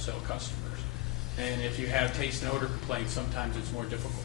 wholesale customers. And if you have taste and odor complaints, sometimes it's more difficult.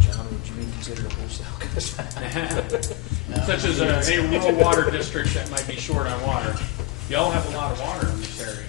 John, would you be considered a wholesale customer? Such as a rural water district that might be short on water. Y'all have a lot of water in this area.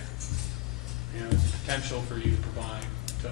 You know, it's potential for you to provide to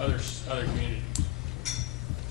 other communities.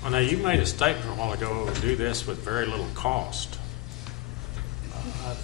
Well, now, you made a statement a while ago to do this with very little cost.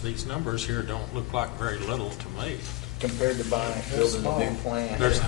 These numbers here don't look like very little to me. Compared to building a new plant. There's-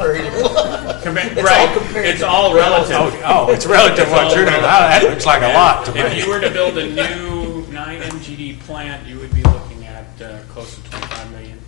It's all relative. It's relative to what you're doing. That looks like a lot to me. If you were to build a new 9 MGD plant, you would be looking at close to $25 million.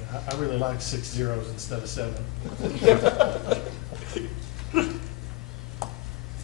Yeah, I really like 6 zeros instead of 7.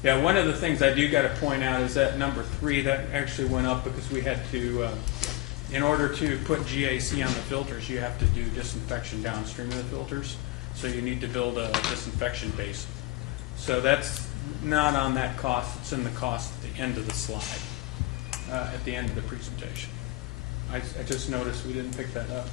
Yeah, one of the things I do got to point out is that number 3, that actually went up because we had to, in order to put GAC on the filters, you have to do disinfection downstream of the filters. So you need to build a disinfection basin. So that's not on that cost. It's in the cost at the end of the slide, at the end of the presentation. I just noticed we didn't pick that up.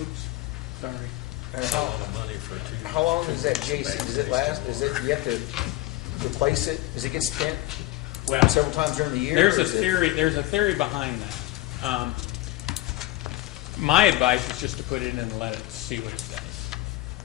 Oops, sorry. And That's a lot of money for two. how long does that JC, does it last? Is it, you have to replace it? Does it get spent Well, several times during the year? there's or a is it- theory. There's a theory behind that. My advice is just to put it in and let it see what it does,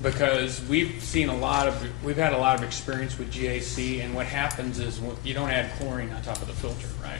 because we've had a lot of experience with GAC, and what happens is you don't add chlorine on top of the filter, right?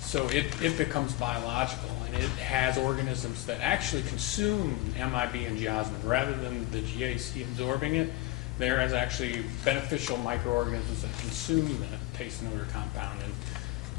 So it becomes biological, and it has organisms that actually consume MIB and geosmin rather than the GAC absorbing it. There is actually beneficial microorganisms that consume the taste and odor compound, and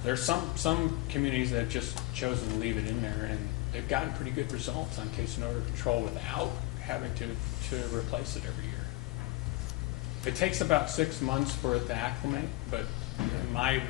there's some communities that have just chosen to leave it in there, and they've gotten pretty good results on taste and odor control without having to replace it every year. It takes about 6 months for it to acclimate, but my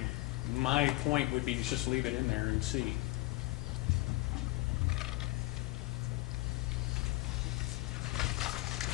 point would be to just leave it in there and see.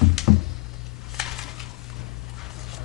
I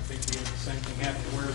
think we have the same thing happen where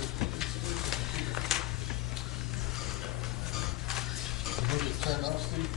Will it turn off, Steve?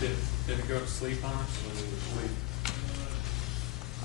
did it go to sleep on us?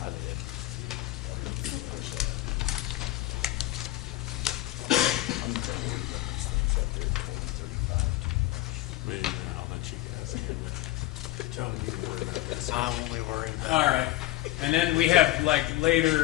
I did. Maybe I'll let you guys handle it. John, you can worry about this. I'm only worried about. All right, and then we have like later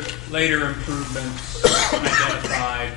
improvements identified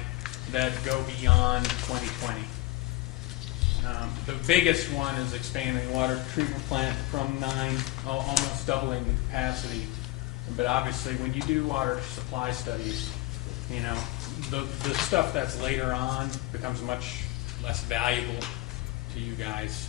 that go beyond 2020. The biggest one is expanding the water treatment plant from 9, almost doubling the capacity. But obviously, when you do water supply studies, you know, the stuff that's later on becomes much less valuable to you guys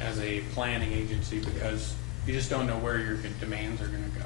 as a planning agency, because you just don't know where your demands are going to go.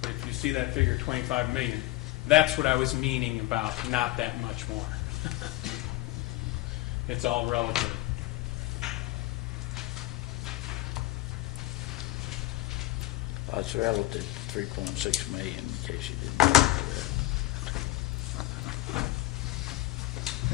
But if you see that figure, 25 million, that's what I was meaning about not that much more. It's all relative. It's relative to 3.6 million, in case you didn't know that.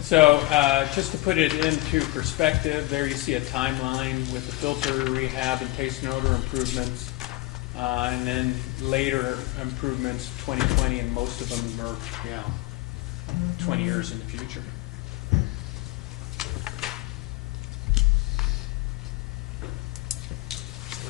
So just to put it into perspective, there you see a timeline with the filter rehab and taste and odor improvements, and then later improvements, 2020, and most of them are, 20 years in the future.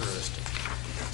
Interesting.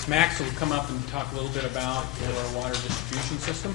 Max will come up and talk a little bit about your water distribution system.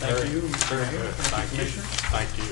Thank you. Very good. Thank you. Commissioner. Thank you.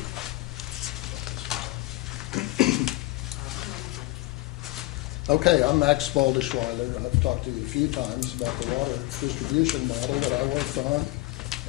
Okay, I'm Max Baldischweiler. I've talked to you a few times about the water distribution model that I worked on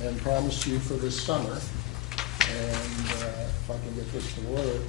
and promised you for this summer. And if I can get this to work,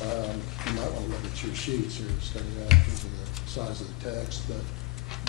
you might want to look at your sheets here instead of that because of the size of the text. But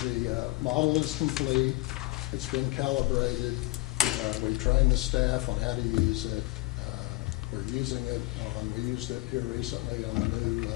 the model is complete. It's been calibrated. We've trained the staff on how to use it. We're using it we used it here recently on the new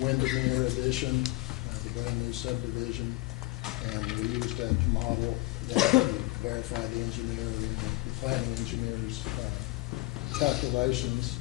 Windermere edition, the brand new subdivision. And we used that to model, that to verify the engineer and the planning engineer's calculations.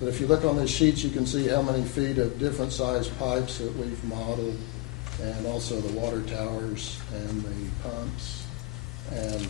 But if you look on this sheet, you can see how many feet of different sized pipes that we've modeled, and also the water towers and the pumps. And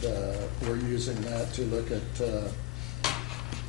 we're using that to look at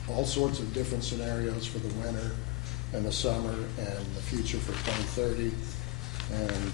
all sorts of different scenarios for the winter and the summer and the future for 2030. And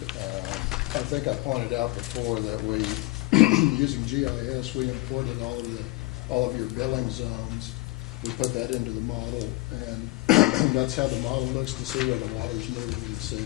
I think I pointed out before that we, using GIS, we imported all of your billing zones. We put that into the model, and that's how the model looks to see where the water's moving in the city.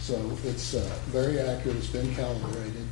So it's very accurate. It's been calibrated.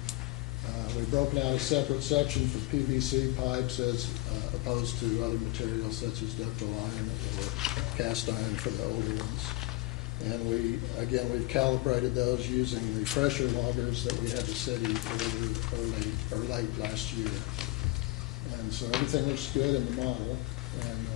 We've broken out a separate section for PVC pipes as opposed to other materials such as ductile iron or cast iron for the older ones. And we've calibrated those using the pressure loggers that we had the city order late last year. And so everything looks good in the model, and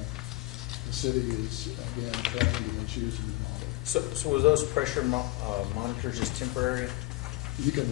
the city is, again, trained and is using the model. So was those pressure monitors just temporary? You can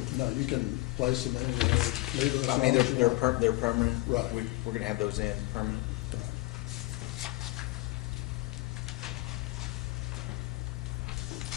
place them anywhere. Leave them as I mean, long as you they're want. permanent? Right. We're gonna have those in permanent?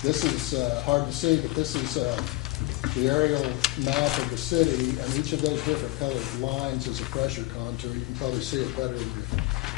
This is hard to see, but this is the aerial map of the city, and each of those different colored lines is a pressure contour. You can probably see it better in your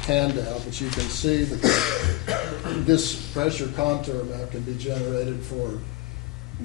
handout, but you can see that this pressure contour map can be generated for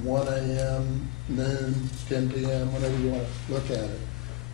1 a.m., noon, 10 p.m., whenever you want to look at it.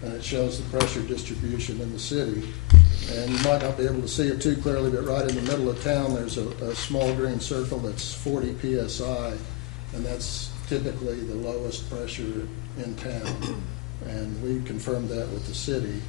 And it shows the pressure distribution in the city. And you might not be able to see it too clearly, but right in the middle of town, there's a small green circle that's 40 psi, and that's typically the lowest pressure in town. And we confirmed that with the city,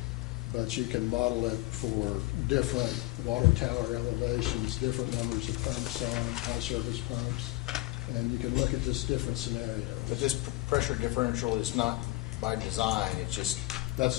but you can model it for different water tower elevations, different numbers of pumps on, high service pumps, and you can look at just different scenarios. But this pressure differential is not by design, it's just the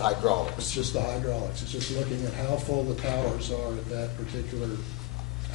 hydraulics. It's just the hydraulics. It's just looking at how full the towers are at that particular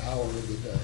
hour of the day.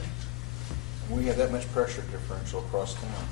We have that much pressure differential across town.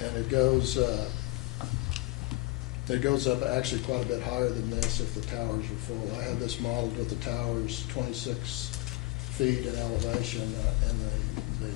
And it goes up actually quite a bit higher than this if the towers are full. I have this modeled with the towers 26 feet in elevation, and the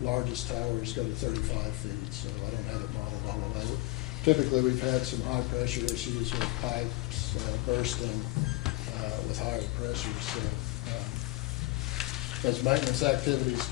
largest towers go to 35 feet, so I don't have it modeled all the way. Typically, we've had some high pressure issues with pipes bursting with higher pressures. So as maintenance activities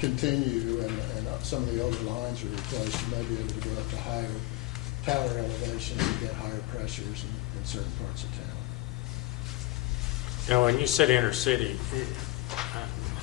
continue and some of the older lines are replaced, you may be able to go up to higher tower elevations and get higher pressures in certain parts of town. You know, when you said inner city,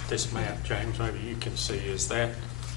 this map, James, maybe you can see, is that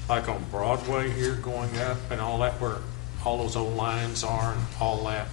like on Broadway here going up and all that, where all those old lines are and all that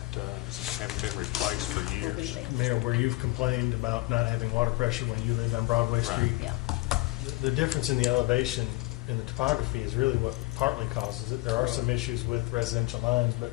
haven't been replaced for years? Mayor, where you've complained about not having water pressure when you live on Broadway Street, Yeah. the difference in the elevation and the topography is really what partly causes it. There are some issues with residential lines, but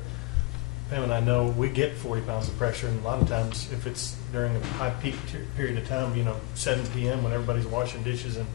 Pam and I know we get 40 pounds of pressure, and a lot of times if it's during a high peak period of time, 7 p.m. when everybody's washing dishes and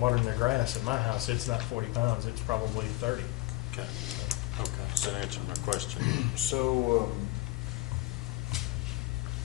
watering their grass, at my house it's not 40 pounds, it's probably 30. Okay, so that answered my question. So,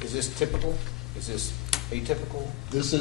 is this typical? Is this atypical? That's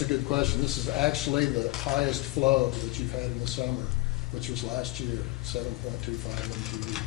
a good question. This is actually the highest flow that you've had in the summer, which was last year, 7.25 MTD.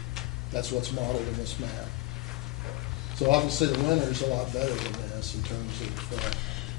That's what's modeled in this map. So obviously the winter's a lot better than this in terms of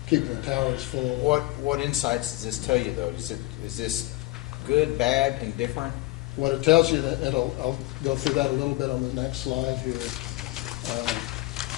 keeping the towers full. What insights does this tell you, though? Is this good, bad, indifferent? What it tells you, I'll go through that a little bit on the next slide here.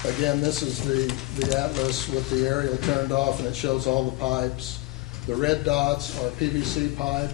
Again, this is the atlas with the aerial turned off, and it shows all the pipes. The red dots are PVC pipe.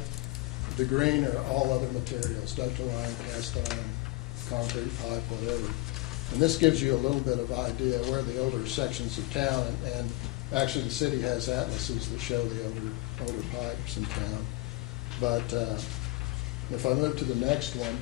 The green are all other materials, ductile iron, cast iron, concrete pipe, whatever. And this gives you a little bit of idea where the older sections of town, and actually the city has atlases that show the older pipes in town. But if I move to the next one,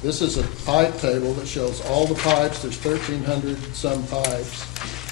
this is a pipe table that shows all the pipes. There's 1,300 some pipes.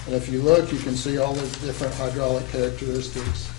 And if you look, you can see all the different hydraulic characteristics.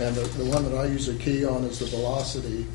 And the one that I usually key on is the velocity.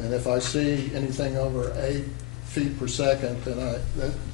And if I see anything over 8 feet per second, then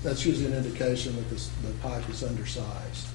that's usually an indication that the pipe is undersized.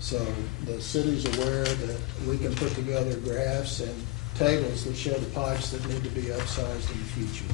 So the city's aware that we can put together graphs and tables that show the pipes that need to be upsized in the future.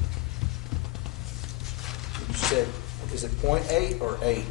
You said, is it 0.8 or 8?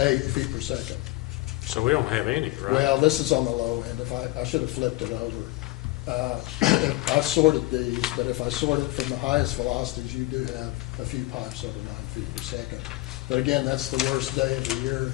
8 feet per second. So we don't have any, right? Well, this is on the low end. I should have flipped it over. I sorted these, but if I sort it from the highest velocities, you do have a few pipes over 9 feet per second. But again, that's the worst day of the year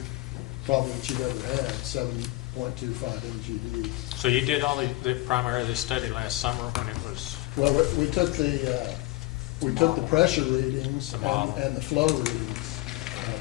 probably that you've ever had, 7.25 MGD. So you did all the primary this study last summer when it was, Well, we took the pressure readings The model. and the flow readings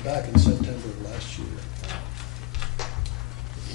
back in September of last year.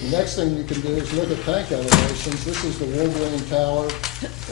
The next thing you can do is look at tank elevations. This is the Wolverine Tower,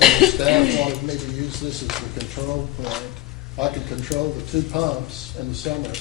and the staff wanted me to use this as the control point. I can control the 2 pumps in the summer,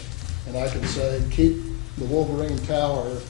and I can say, keep the Wolverine Tower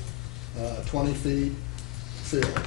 20 feet filled.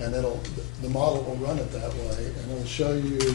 And the model will run it that way, and it'll show you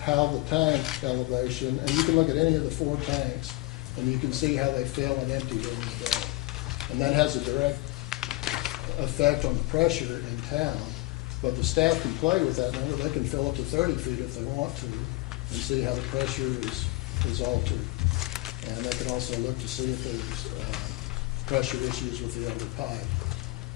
how the tank elevation, and you can look at any of the 4 tanks, and you can see how they fill and empty during the day. And that has a direct effect on the pressure in town, but the staff can play with that number. They can fill up to 30 feet if they want to and see how the pressure is altered. And they can also look to see if there's pressure issues with the other pipe.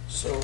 So,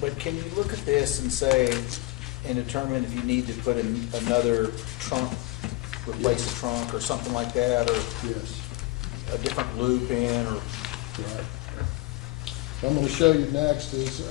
but can you look at this and say, and determine if you need to put in another trunk, replace a trunk or something like that, or Yes, a different loop in, or? right. What I'm going to show you next is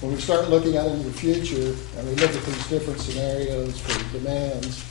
when we start looking out into the future and we look at these different scenarios for demands,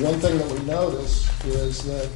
one thing that we notice is that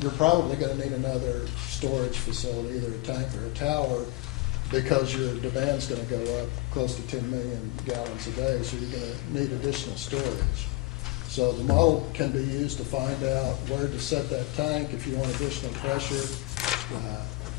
you're probably going to need another storage facility, either a tank or a tower, because your demand's going to go up close to 10 million gallons a day, so you're going to need additional storage. So the model can be used to find out where to set that tank if you want additional pressure,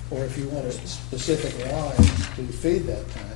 or if you want a specific line to feed that tank.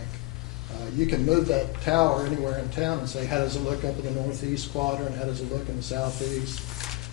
You can move that tower anywhere in town and say, how does it look up in the northeast quadrant? How does it look in the southeast?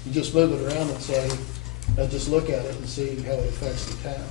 You just move it around and say, just look at it and see how it affects the town.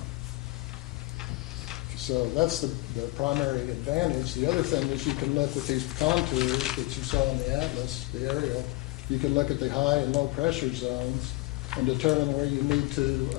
So that's the primary advantage. The other thing is you can look with these contours that you saw in the atlas, the aerial. You can look at the high and low pressure zones and determine where you need to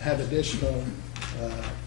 have additional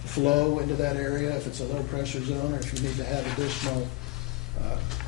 flow into that area if it's a low pressure zone, or if you need to have additional,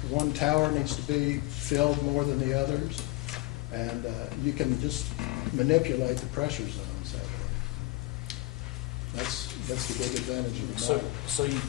one tower needs to be filled more than the others. And you can just manipulate the pressure zones that way. That's the big advantage of the model. So you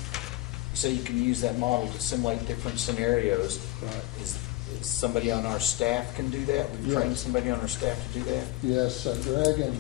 say you can use that model to simulate different scenarios. Right. Is somebody on our staff can do that? We've trained Yes. somebody on our staff to do that? Yes, Greg and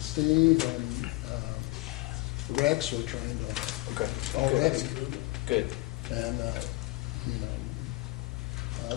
Steve and Rex were trained on it Okay. already. Good. And,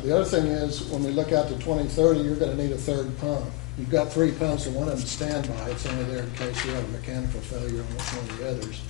the other thing is, when we look out to 2030, you're going to need a 3rd pump. You've got 3 pumps and one of them is standby. It's only there in case you have a mechanical failure on one of the others.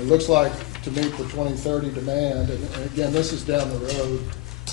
It looks like to meet the 2030 demand, and again, this is down the road,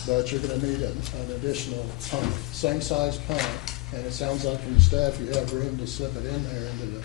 but you're going to need an additional pump, same size pump, and it sounds like from the staff you have room to slip it in there into the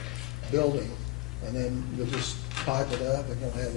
building, and then you'll just pipe it up, and you'll have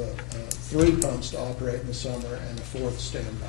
3 pumps to operate in the summer and a 4th standby.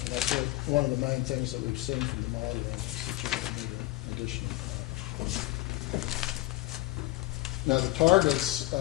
And that's one of the main things that we've seen from the modeling, is that you're going to need an additional pump. Now, the targets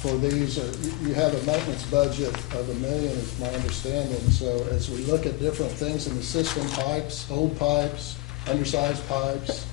for these are, you have a maintenance budget of $1 million, is my understanding. So as we look at different things in the system, pipes, old pipes, undersized pipes,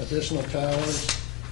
additional towers.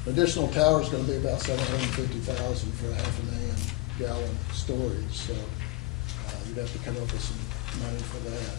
Additional tower is going to be about $750,000 for a 500,000 gallon storage. So you'd have to come up with some money for that.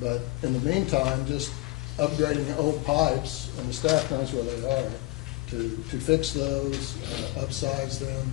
But in the meantime, just upgrading old pipes, and the staff knows where they are, to fix those, upsize them,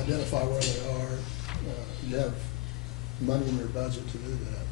identify where they are. You have money in your budget to do that.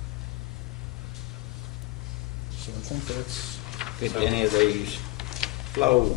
So I think that's, Could any of these flow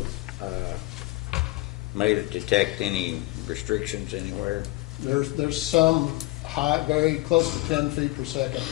meters detect any restrictions anywhere? There's some high, very close to 10 feet per second,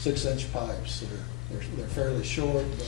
6-inch pipes. They're fairly short, but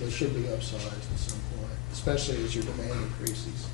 they should be upsized at some point, especially as your demand increases.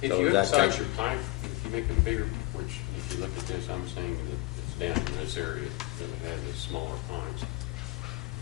If So you that upsize takes- your pipe, if you make them bigger, which if you look at this, I'm saying that it's down in this area that it has the smaller pipes.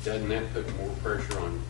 Doesn't that put more pressure on,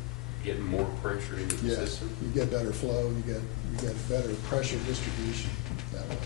getting more pressure into the Yes, system? you get better flow, you get better pressure distribution that way.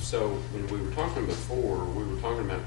So when we were talking before, we were talking about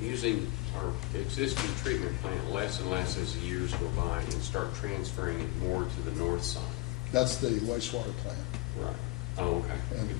using our existing treatment plant less and less as the years go by and start transferring it more to the north side. That's the wastewater plant. Right. Oh, okay. And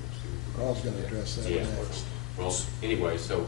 Carl's going to address that Yeah. next. Well, anyway, so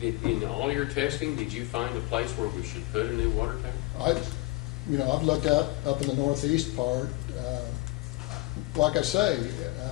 in all your testing, did you find a place where we should put a new water tower? I've looked up in the northeast part. Like I say,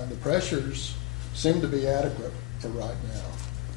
the pressures seem to be adequate for right now.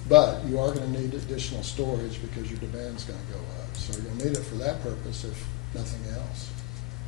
But you are going to need additional storage because your demand's going to go up. So you're going to need it for that purpose, if nothing else.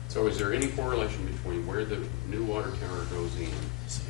So is there any correlation between where the new water tower goes in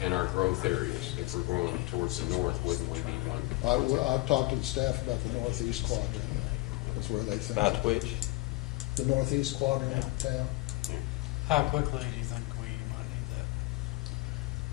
and our growth areas? If we're growing towards the north, wouldn't we need one? I've talked to the staff about the northeast quadrant. That's where they think. About which? The northeast quadrant of town. How quickly do you think we might need that?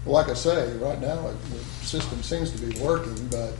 Well, like I say, right now, the system seems to be working, but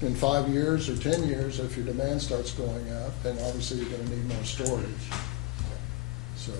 in 5 years or 10 years, if your demand starts going up, then obviously you're gonna need more storage. So,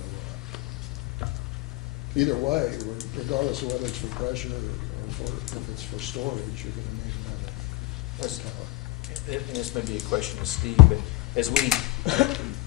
either way, regardless of whether it's for pressure or if it's for storage, you're gonna need another tower. And this may be a question to Steve, but as we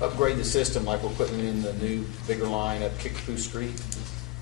upgrade the system, like we're putting in the new bigger line up Kickapoo Street,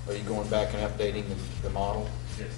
are you going back and updating the model? Yes.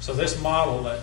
So this model that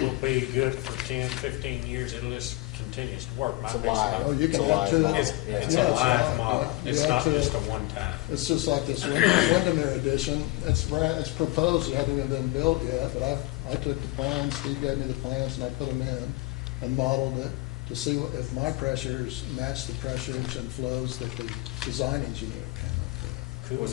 will be good for 10, 15 years, it'll just continues to work. It's a Might be live. some- Oh, you can It's a add live to model. it. It's Yeah. it's Yeah, a it's live live, model. yeah. It's You not add to just it. a one-time. It's just like this Windermere edition. It's proposed, it hasn't even been built yet, but I took the plans, Steve gave me the plans, and I put them in and modeled it to see if my pressures match the pressures and flows that the design engineer came up with. Was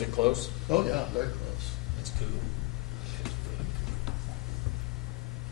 it close? Oh, yeah, very close. That's cool.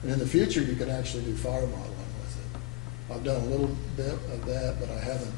And in the future, you can actually do fire modeling with it. I've done a little bit of that, but I haven't,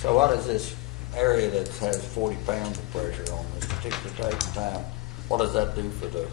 So what is this area that has 40 pounds of pressure on this particular date and time? What does that do for the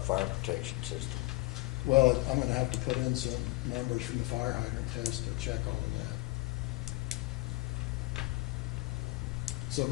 fire protection system? well, I'm gonna have to put in some numbers from the fire hydrant test to check all of that. So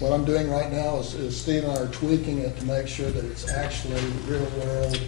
what I'm doing right now is Steve and I are tweaking it to make sure that it's actually real world.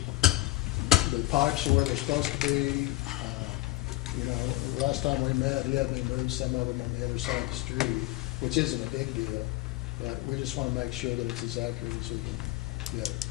The pipes are where they're supposed to be. Last time we met, he had me move some of them on the other side of the street, which isn't a big deal, but we just want to make sure that it's as accurate as we can get it.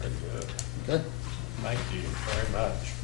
Very good. Okay? Thank you very much.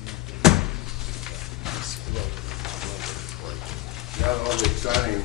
Now that all the exciting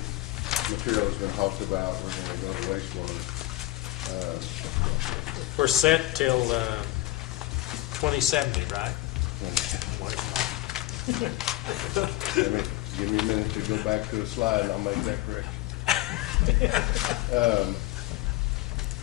material has been talked about, we're going to go to wastewater. We're set till 2070, right? Give me a minute to go back to the slide and I'll make that correction.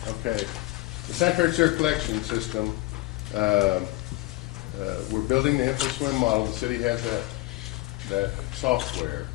Okay, the sanitary sewer collection system, we're building the InfoSwim model. The city has that software,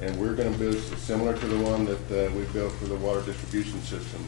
and we're going to build similar to the one that we built for the water distribution system.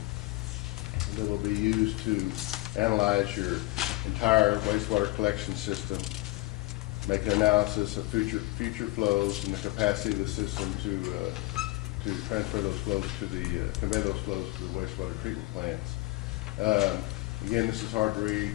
That will be used to analyze your entire wastewater collection system, make an analysis of future flows and the capacity of the system to transfer those flows convey those flows to the wastewater treatment plants. Again, this is hard to read,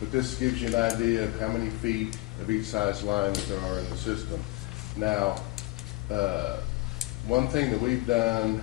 but this gives you an idea of how many feet of each size line that there are in the system. Now, one thing that we've done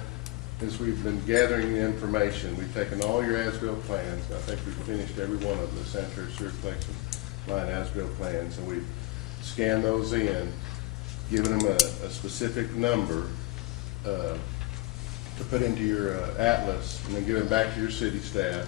is we've been gathering the information. We've taken all your as-built plans. I think we've finished every one of the sanitary sewer collection line as-built plans, and we've scanned those in, given them a specific number to put into your atlas, and then give them back to your city staff,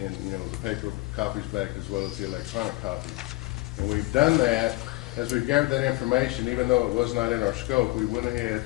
and the paper copies back as well as the electronic copies. And we've done that as we've gathered that information. Even though it was not in our scope, we went ahead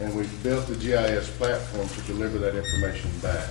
and we've built the GIS platform to deliver that information back.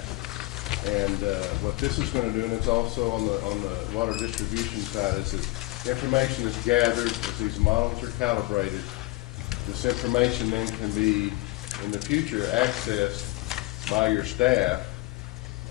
And what this is going to do, and it's also on the water distribution side, is that information is gathered as these models are calibrated. This information then can be, in the future, accessed by your staff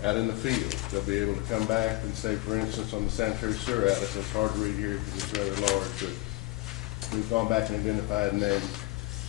out in the field. They'll be able to come back and say, for instance, on the sanitary sewer atlas, it's hard to read here because it's rather large, but we've gone back and identified and then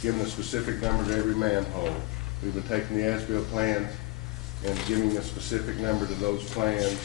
given a specific number to every manhole. We've been taking the as-built plans and giving a specific number to those plans,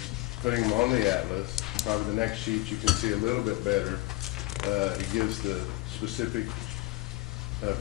putting them on the atlas. Probably the next sheet you can see a little bit better. It gives the specific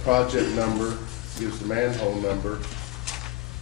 project number, gives the manhole number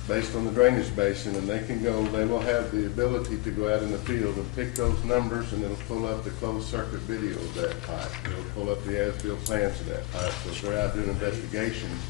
based on the drainage basin, and they will have the ability to go out in the field and pick those numbers, and it'll pull up the closed circuit video of that pipe. It'll pull up the as-built plans of that pipe. So if they're out doing investigations,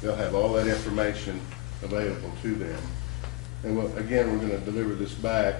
they'll have all that information available to them. And again, we're going to deliver this back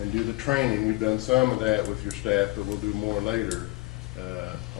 and do the training. We've done some of that with your staff, but we'll do more later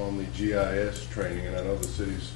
on the GIS training. And I know the city's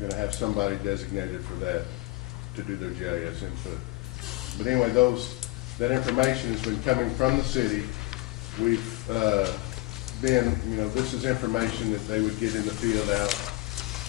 going to have somebody designated for that to do their GIS input. But anyway, that information has been coming from the city. We've this is information that they would get in the field out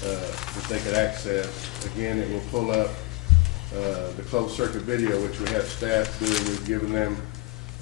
that they could access. Again, it will pull up the closed circuit video, which we have staff do. We've given them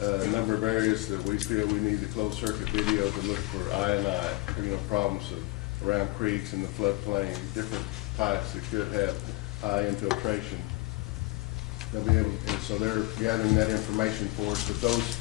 a number of areas that we feel we need the closed circuit video to look for I&I, problems around creeks and the floodplain, different pipes that could have high infiltration. They'll be able, and so they're gathering that information for us, but those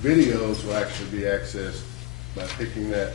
videos will actually be accessed by picking that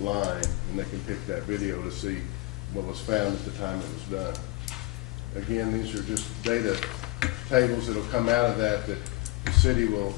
line, and they can pick that video to see what was found at the time it was done. Again, these are just data tables that'll come out of that the city will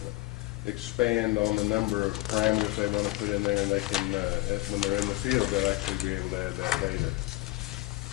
expand on the number of parameters they want to put in there, and they can, when they're in the field, they'll actually be able to add that data.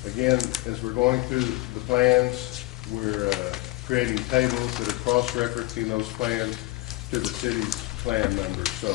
Again, as we're going through the plans, we're creating tables that are cross-referencing those plans to the city's plan numbers. So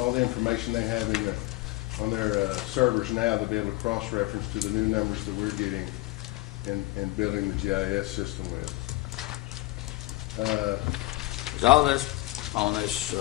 all the information they have on their servers now, they'll be able to cross-reference to the new numbers that we're getting and building the GIS system with. Is all this on this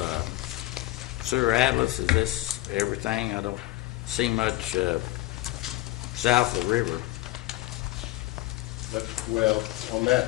sewer atlas? Is this everything? I don't see much south of the river. Well, on that,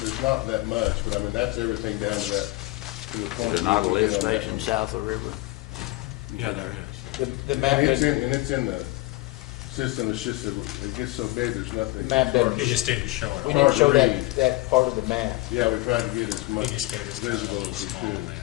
there's not that much, but I mean, that's everything down to that, to the point. There's not a lift station south of the river? Yeah, there is. The map And doesn't, it's in the system. It's just that it gets so big, there's nothing. the map doesn't, He just didn't show we it. didn't show that part of the map. Yeah, we tried to get as He much just gave us visible a as we small could. map.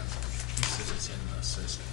He said it's in the system.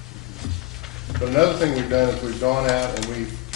But another thing we've done is we've gone out and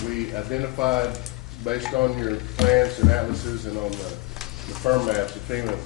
we identified, based on your plans and atlases and on the firm maps, the FEMA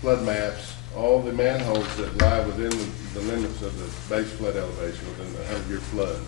flood maps, all the manholes that lie within the limits of the base flood elevation, within the 100-year flood.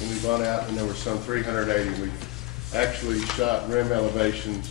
And we've gone out and there were some 380. We actually shot rim elevations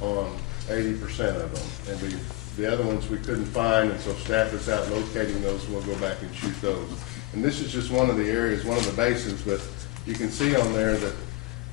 on 80% of them. And the other ones we couldn't find, and so staff is out locating those, and we'll go back and shoot those. And this is just one of the areas, one of the basins, but you can see on there that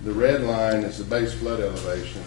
the red line is the base flood elevation,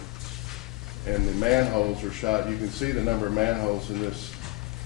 and the manholes are shot. You can see the number of manholes in this,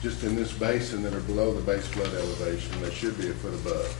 just in this basin, that are below the base flood elevation. They should be a foot above.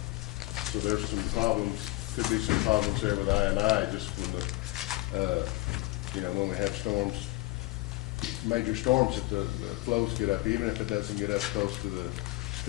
So there's some problems, could be some problems there with I&I, just when when we have storms, major storms, if the flows get up, even if it doesn't get up close to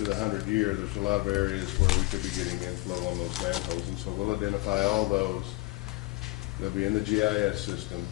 the 100-year, there's a lot of areas where we could be getting inflow on those manholes, and so we'll identify all those. They'll be in the GIS system.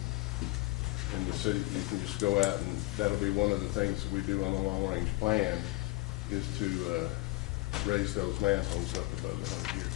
In the city, you can just go out, and that'll be one of the things that we do on the long-range plan, is to raise those manholes up above the 100 year.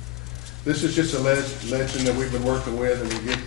This is just a legend that we've been working with, and we get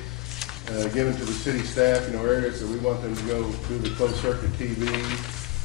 given to the city staff, areas that we want them to go do the closed circuit TV.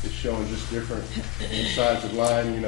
It's showing just different sides of line,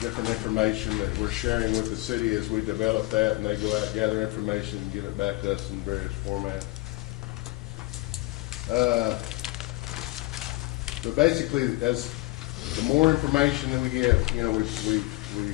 different information that we're sharing with the city as we develop that, and they go out, gather information, and give it back to us in various formats. But basically, as the more information that we get, we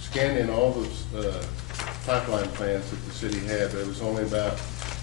scanned in all those pipeline plants that the city had, but it was only about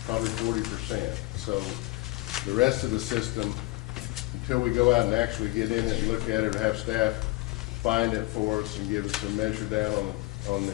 probably 40%. So the rest of the system, until we go out and actually get in it and look at it, or have staff find it for us and give us a measure down on the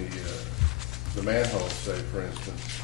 manhole, say, for instance,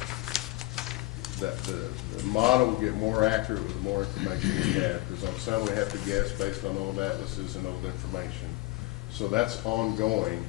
that the model will get more accurate with the more information we have, because on some we have to guess based on old atlases and old information. So that's ongoing,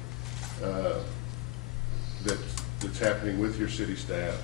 that's happening with your city staff.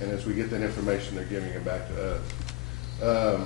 And as we get that information, they're giving it back to us.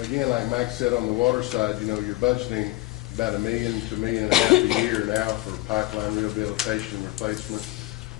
Again, like Mike said, on the water side, you know, you're budgeting about $1 million to $1.5 million a year now for pipeline rehabilitation replacement.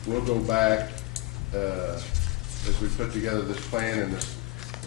We'll go back, as we put together this plan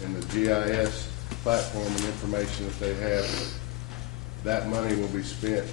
and the GIS platform and information that they have, that money will be spent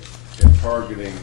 in targeting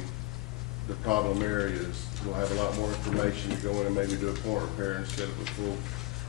the problem areas. We'll have a lot more information to go in and maybe do a point repair instead of a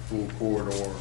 full corridor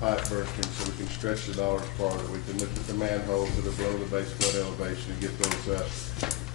pipe bursting, so we can stretch the dollars farther. We can look at the manholes that are below the base flood elevation and get those up.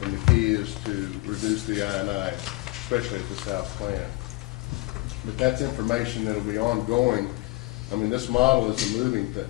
And the key is to reduce the I&I, especially at the south plant. But that's information that'll be ongoing. I mean, this model is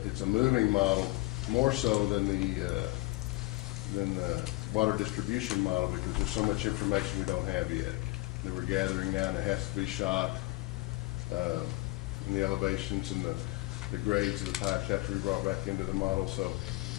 it's a moving model, more so than the water distribution model, because there's so much information we don't have yet that we're gathering now, and it has to be shot. And the elevations and the grades of the pipes have to be brought back into the model. So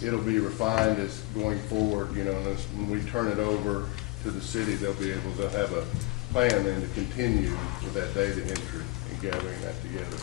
it'll be refined as going forward, you know, and when we turn it over to the city, they'll be able to have a plan then to continue with that data entry and gathering that together.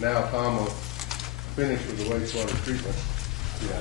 Now Tom will finish with the wastewater treatment. Yeah.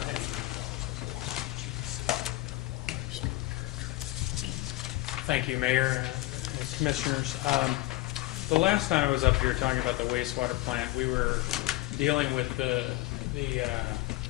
Thank you, Mayor and Commissioners. The last time I was up here talking about the wastewater plant, we were dealing with the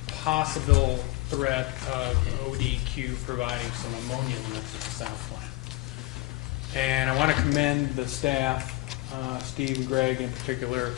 possible threat of ODQ providing some ammonia limits at the south plant. And I want to commend the staff, Steve and Greg in particular,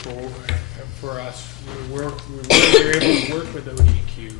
for us. We were able to work with ODQ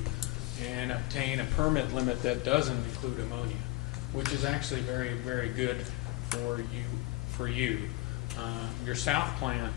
and obtain a permit limit that doesn't include ammonia, which is actually very, very good for you. Your south plant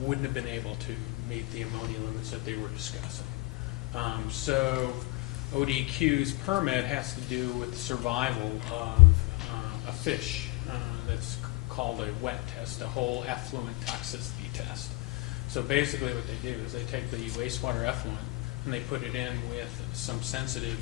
wouldn't have been able to meet the ammonia limits that they were discussing. So ODQ's permit has to do with the survival of a fish that's called a wet test, a whole effluent toxicity test. So basically what they do is they take the wastewater effluent and they put it in with some sensitive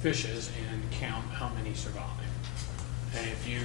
fishes and count how many survive. And if you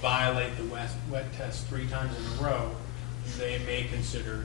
violate the wet test 3 times in a row, they may consider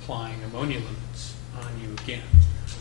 applying ammonia limits on you again.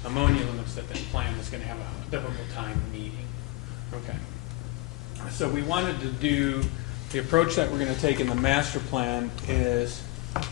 Ammonia limits that the plant is going to have a difficult time meeting. Okay. So we wanted to do, the approach that we're going to take in the master plan is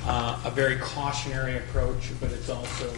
a very cautionary approach, but it's also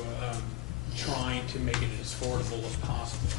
trying to make it as affordable as possible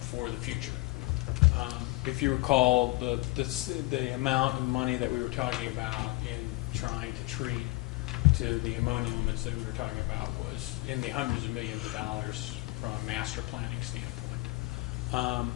for the future. If you recall, the amount of money that we were talking about in trying to treat to the ammonia limits that we were talking about was in the hundreds of millions of dollars from a master planning standpoint.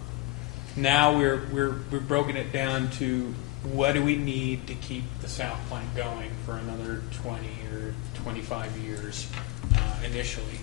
Now we've broken it down to what do we need to keep the south plant going for another 20 or 25 years initially.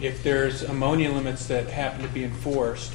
If there's ammonia limits that happen to be enforced,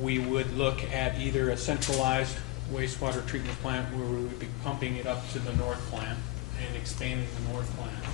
we would look at either a centralized wastewater treatment plant where we would be pumping it up to the north plant and expanding the north plant,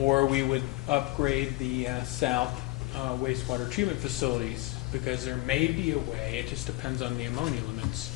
or we would upgrade the south wastewater treatment facilities, because there may be a way, it just depends on the ammonia limits,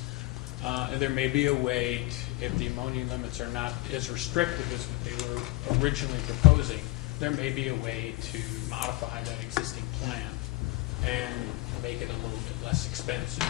there may be a way, if the ammonia limits are not as restrictive as what they were originally proposing, there may be a way to modify that existing plant and make it a little bit less expensive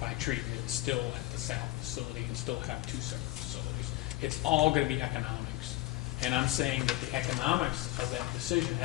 by treating it still at the south facility and still have 2 separate facilities. It's all going to be economics. And I'm saying that the economics of that decision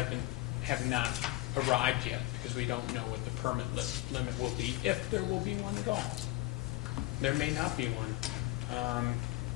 have not arrived yet, because we don't know what the permit limit will be, if there will be one at all. There may not be one.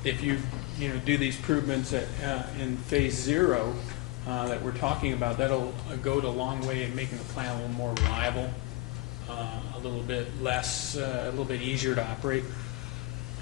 If you do these improvements in phase 0 that we're talking about, that'll go a long way in making the plant a little more reliable, a little bit less, a little bit easier to operate,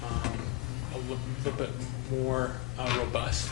a little bit more robust.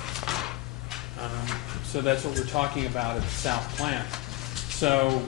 So that's what we're talking about at the South Plant. So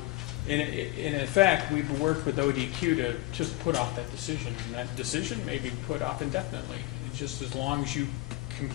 in effect, we've worked with ODQ to just put off that decision, and that decision may be put off indefinitely, just as long as you can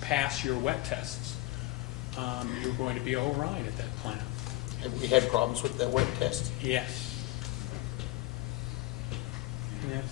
pass your wet tests. You're going to be all right at that plant. Have we had problems with that wet test? Yes. Yes.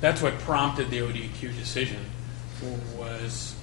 That's what prompted the ODQ decision. Was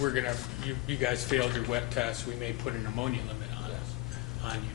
we're gonna you guys failed your wet test. We may put an ammonia limit on you.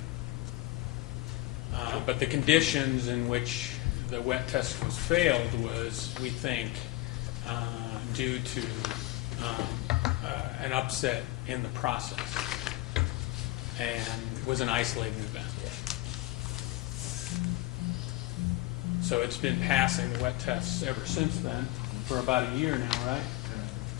But the conditions in which the wet test was failed was, we think, due to an upset in the process, and was an isolated event. So it's been passing the wet tests ever since then, for about a year now, right?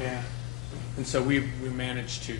Yeah. And so we managed to,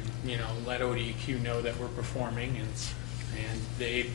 let ODEQ know that we're performing, and they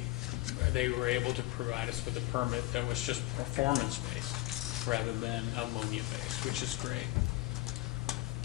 were able to provide us with a permit that was just performance-based rather than ammonia-based, which is great.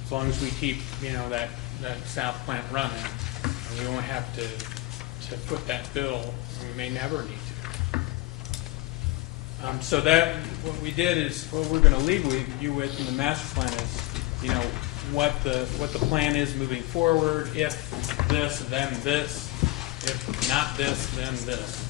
As long as we keep, that South Plant running, and we won't have to foot that bill, and we may never need to. So that, what we did is, what we're going to leave you with in the master plan is, what the plan is moving forward. If this, then this. If not this, then this.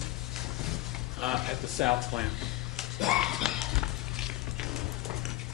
At the South Plant.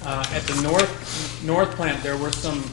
At the North Plant, there were some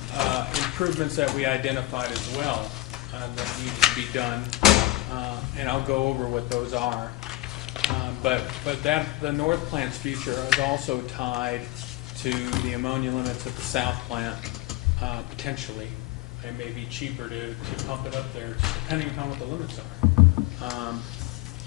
improvements that we identified as well that needed to be done, and I'll go over what those are. But the North Plant's future is also tied to the ammonia limits at the South Plant, potentially. It may be cheaper to pump it up there, depending upon what the limits are,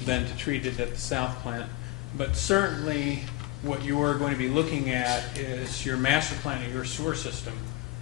than to treat it at the South Plant. But certainly, what you are going to be looking at is your master plan of your sewer system,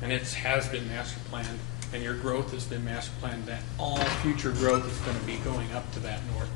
and it has been master planned, and your growth has been master planned, that all future growth is going to be going up to that north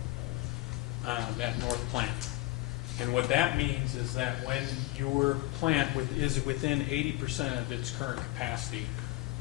plant. And what that means is that when your plant is within 80% of its current capacity,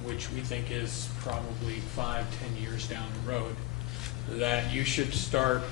which we think is probably 5-10 years down the road, that you should start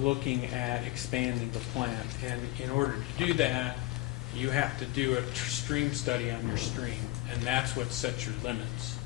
looking at expanding the plant. And in order to do that, you have to do a stream study on your stream, and that's what sets your limits,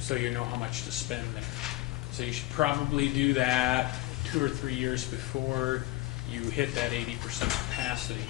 so you know how much to spend there. So you should probably do that 2 or 3 years before you hit that 80% capacity.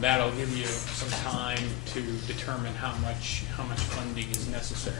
That'll give you some time to determine how much funding is necessary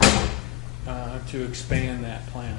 to expand that plant.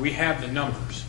We have the numbers,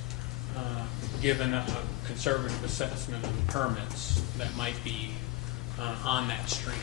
given a conservative assessment of the permits that might be on that stream.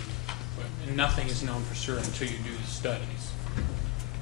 But nothing is known for sure until you do the studies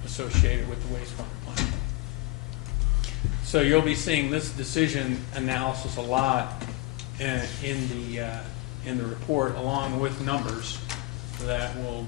associated with the wastewater plant. So you'll be seeing this decision analysis a lot in the report, along with numbers that will,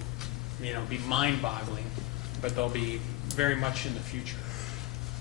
be mind-boggling, but they'll be very much in the future.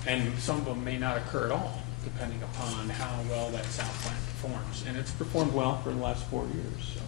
And some of them may not occur at all, depending upon how well that South Plant performs. And it's performed well for the last 4 years. So.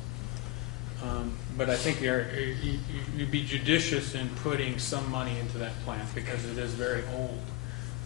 But I think you'd be judicious in putting some money into that plant, because it is very old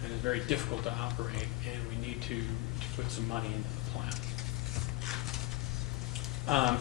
and is very difficult to operate, and we need to put some money into the plant.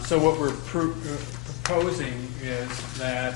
So what we're proposing is that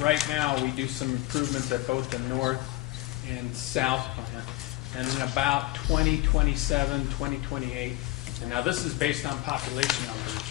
right now we do some improvements at both the North and South Plant, and in about 2027, 2028, and now this is based on population numbers,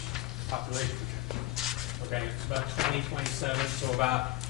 population projections. Okay, it's about 2027, so about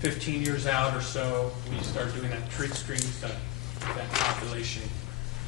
15 years out or so, we start doing that trig stream study. That population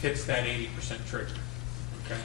hits that 80% trigger. Okay,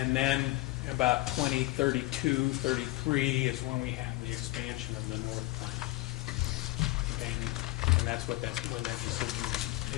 and then about 2032, 33 is when we have the expansion of the North Plant. And that's when that decision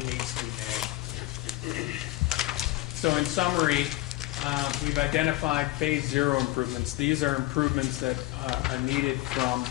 needs to be made. So in summary, we've identified phase 0 improvements. These are improvements that are needed from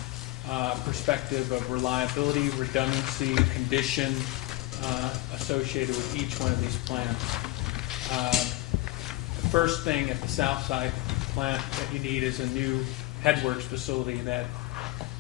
perspective of reliability, redundancy, condition, associated with each one of these plants. The first thing at the south side plant that you need is a new headworks facility that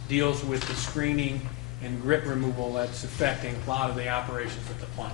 deals with the screening and grit removal that's affecting a lot of the operations at the plant.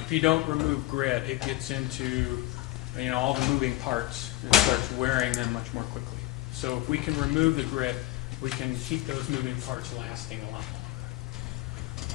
If you don't remove grit, it gets into all the moving parts and starts wearing them much more quickly. So if we can remove the grit, we can keep those moving parts lasting a lot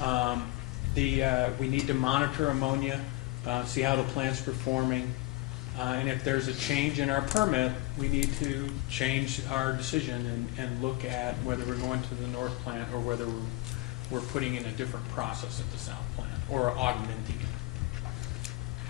longer. We need to monitor ammonia, see how the plant's performing, and if there's a change in our permit, we need to change our decision and look at whether we're going to the north plant or whether we're putting in a different process at the south plant or augmenting it.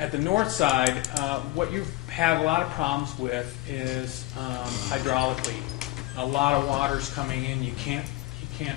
At the north side, what you've had a lot of problems with is hydraulically. A lot of water's coming in. You can't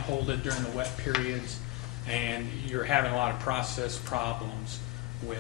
hold it during the wet periods, and you're having a lot of process problems with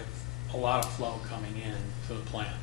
a lot of flow coming in to the plant.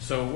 So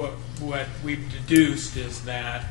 what we've deduced is that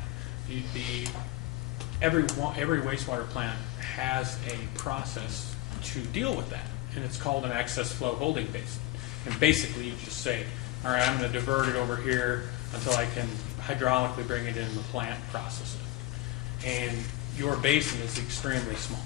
every wastewater plant has a process to deal with that, and it's called an excess flow holding basin. And basically, you just say, all right, I'm going to divert it over here until I can hydraulically bring it into the plant and process it. And your basin is extremely small,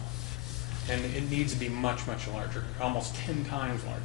and it needs to be much, much larger, almost 10 times larger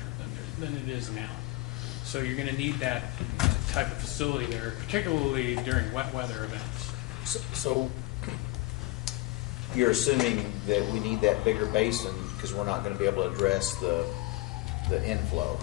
than it is now. So you're going to need that type of facility there, particularly during wet weather events. So you're assuming that we need that bigger basin because we're not going to be able to address the inflow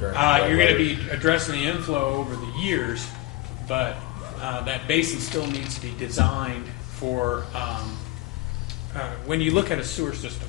during wet You're going to weather? be addressing the inflow over the years, but that basin still needs to be designed for when you look at a sewer system.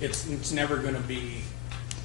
It's never going to be.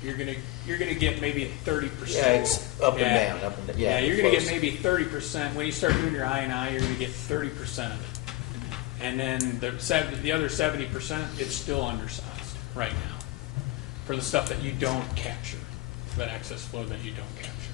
You're gonna get maybe 30%. Yeah, it's up and down, up and down. Yeah, you're gonna close. get maybe 30%. When you start doing your I&I, you're gonna get 30% of it, and then the other 70%, it's still undersized right now for the stuff that you don't capture, that excess flow that you don't capture.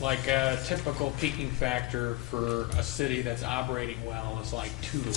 Like a typical peaking factor for a city that's operating well is like 2 to 1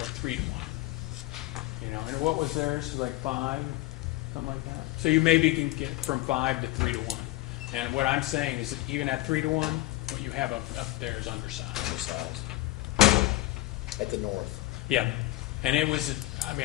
or 3 to 1. And what was theirs? It was like 5. Something like that. So you maybe can get from 5 to 3 to 1. And what I'm saying is that even at 3 to 1, what you have up there is undersized. At the north. Yeah. And it was,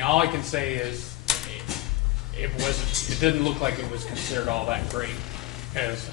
all I can say is it didn't look like it was considered all that great as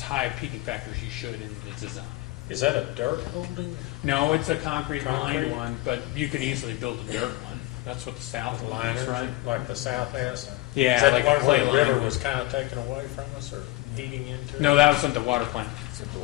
high peaking factor as you should in the design. Is that a dirt holding? No, it's a concrete lined Concrete? one, but you could easily build a dirt one. That's what the south line is, right? Like the south has? Yeah, Is that like the a one clay where the river line. was kind of taken away from us or eating into it? No, that was in the water plant.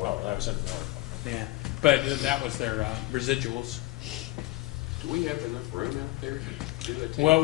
Oh, that was in the north. Yeah, but that was their residuals. Do we have enough room out there to do that? Well,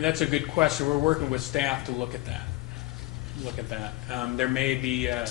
that's a good question. We're working with staff to look at that. There may be a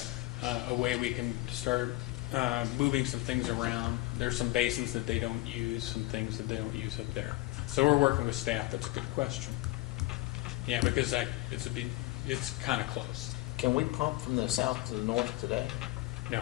way we can start moving some things around. There's some basins that they don't use, some things that they don't use up there. So we're working with staff. That's a good question. Yeah, because it's kind of close. Can we pump from the south to the north today? No,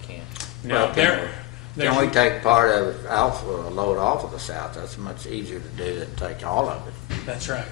We can't. no, Well, they're Can we take part of it off or a load off of the south? That's much easier to do than take all of it. That's right.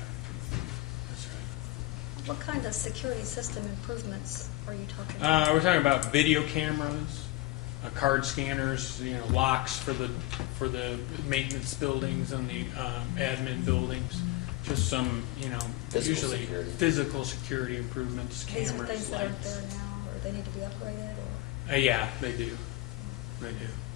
That's right. What kind of security system improvements are you talking about? We're talking about video cameras, card scanners, locks for the maintenance buildings and the admin buildings. Just some, Physical usually security. physical security improvements, These are cameras, things that aren't lights. there now, or they need to be upgraded, or? Yeah, they do. They do.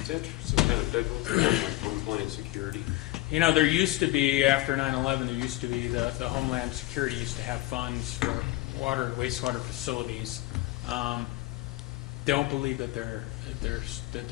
Is that some kind of difference, like homeland security? There used to be, after 9/11, there used to be the Homeland Security used to have funds for water and wastewater facilities. Don't believe that they're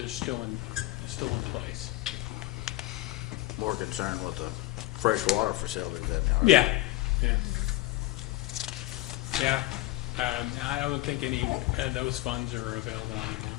still in place. More concerned with the freshwater facilities than they are. Yeah. I don't think any of those funds are available anymore.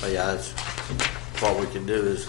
But yeah, that's what we can do is,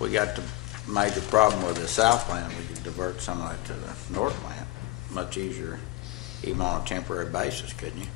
we got the major problem with the south plant, we can divert some of it to the north plant. Much easier, even on a temporary basis, couldn't you?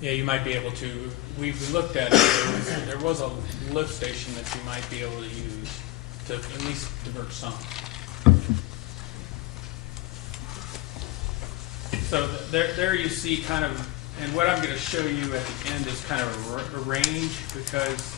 Yeah, you might be able to. We looked at it. There was a lift station that you might be able to use to at least divert some. So there you see kind of, and what I'm going to show you at the end is kind of a range, because,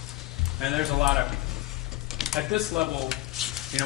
and there's a lot of, at this level,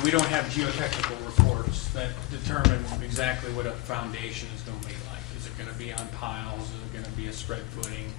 we don't have geotechnical reports that determine exactly what a foundation is going to be like. Is it going to be on piles? Is it going to be a spread footing?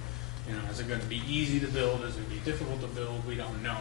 Is it going to be easy to build? Is it going to be difficult to build? We don't know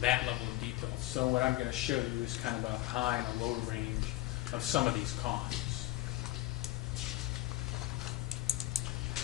that level of detail. So what I'm going to show you is kind of a high and a low range of some of these costs.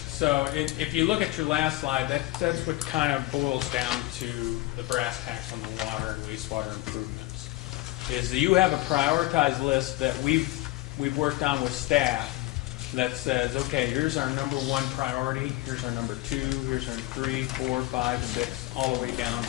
So if you look at your last slide, that's what kind of boils down to the brass tacks on the water and wastewater improvements. Is that you have a prioritized list that we've worked on with staff that says, okay, here's our number 1 priority, here's our number 2, here's our 3, 4, 5, 6, all the way down.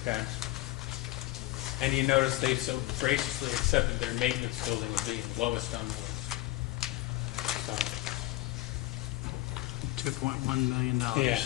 Okay. And you notice they so graciously accepted their maintenance building as being lowest on the list. So, $2.1 million. yeah.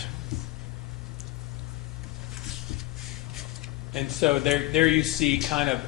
And so there you see kind of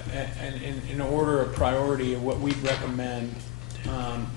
in order of priority of what we'd recommend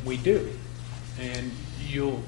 we do. And we'll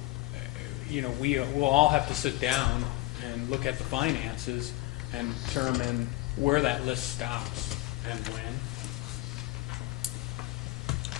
all have to sit down and look at the finances and determine where that list stops and when.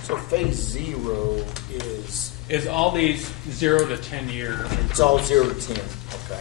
So phase 0 is All these 0 to 10 year. it's all 0 to 10. Okay.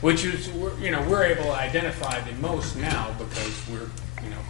Which is, we're able to identify the most now because we're,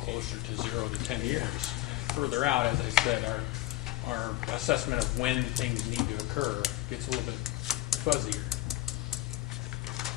closer to 0 to 10 years. Further out, as I said, our assessment of when things need to occur gets a little bit fuzzier.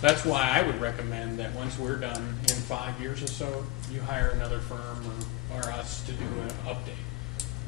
That's why I would recommend that once we're done in 5 years or so, you hire another firm or us to do an update.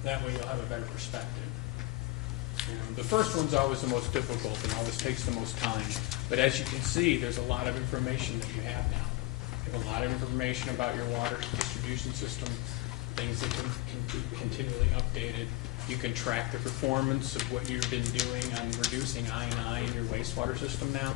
That way you'll have a better perspective. The first one's always the most difficult and always takes the most time. But as you can see, there's a lot of information that you have now. You have a lot of information about your water distribution system, things that can be continually updated. You can track the performance of what you've been doing on reducing I&I in your wastewater system now.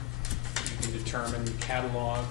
You can determine, catalog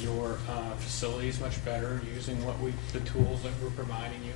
your facilities much better using the tools that we're providing you.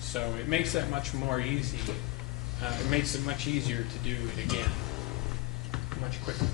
So it makes that much more easy. It makes it much easier to do it again, much quicker.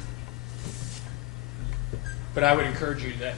But I would encourage you that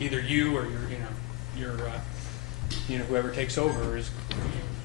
either you or your whoever takes over is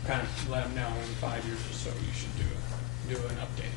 kind of let them know in 5 years or so you should do an update.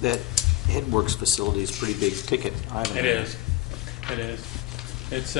That Headworks facility is a pretty big ticket item. It is. It's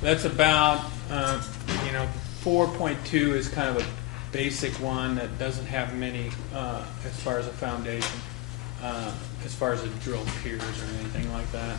that's about 4.2 is kind of a basic one that doesn't have many as far as a foundation, as far as a drilled piers or anything like that.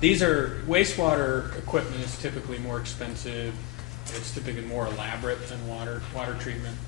These are wastewater equipment is typically more expensive. It's typically more elaborate than water treatment.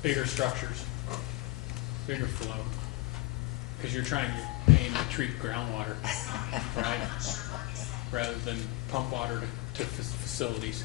Bigger structures, bigger flow, because you're trying to aim to treat groundwater, right? Rather than pump water to facilities.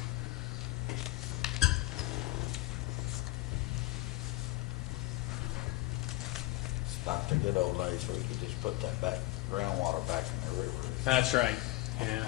It's not the good old days where you could just put that groundwater back in the river. That's right. Yeah.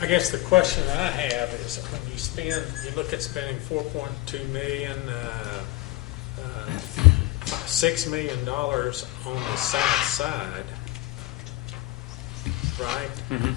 I guess the question I have is when you look at spending $4.2 million, $6 million on the south side, right? Mm-hmm.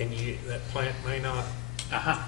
And that plant may not Uh-huh.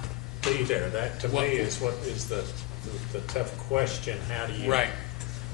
be there. That to me is what is the tough question. How do you? Right.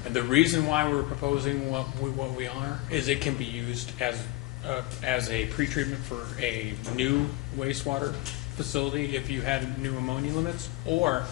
And the reason why we're proposing what we are is it can be used as a pretreatment for a new wastewater facility if you had new ammonia limits. Or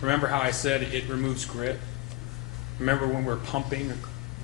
remember how I said it removes grit. Remember when we're pumping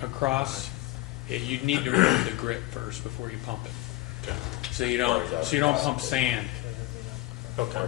across, you'd need to remove the grit first before you pump it. Okay. So you don't pump sand. Okay.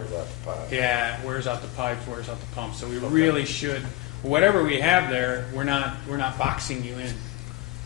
Yeah, it wears out the pipes, wears out the pumps. So we really should, whatever we have there, we're not boxing you in.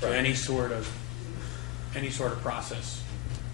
to Right. any sort of process,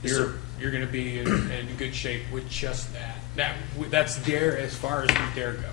you're going to be in good shape with just that. That's there as far as we dare go.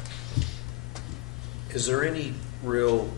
Is there any real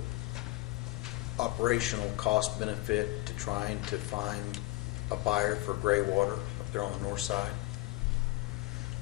operational cost benefit to trying to find a buyer for gray water up there on the north side?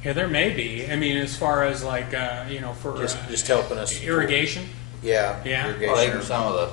Yeah, there may be. I mean, as far as like for Just helping us. irrigation. Yeah. Yeah. Irrigation. Well, even some of the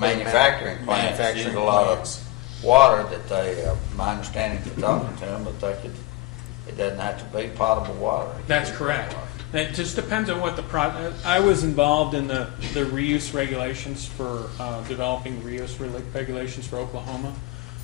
manufacturing plants use a Manufacturing lot plants. of water that they, my understanding from talking to them, that they could, it doesn't have to be potable water. That's correct. It just depends on what the I was involved in the reuse regulations for developing reuse regulations for Oklahoma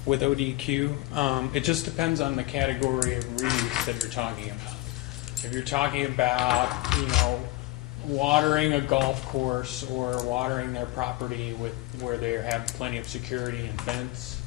with ODQ. It just depends on the category of reuse that you're talking about. If you're talking about, watering a golf course or watering their property where they have plenty of security and fence,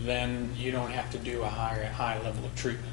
then you don't have to do a high level of treatment.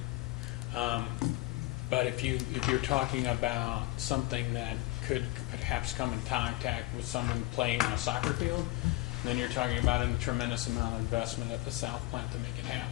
But if you're talking about something that could perhaps come in contact with someone playing on a soccer field, then you're talking about a tremendous amount of investment at the south plant to make it happen.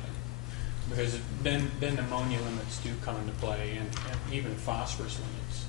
Because then ammonia limits do come into play, and even phosphorus limits.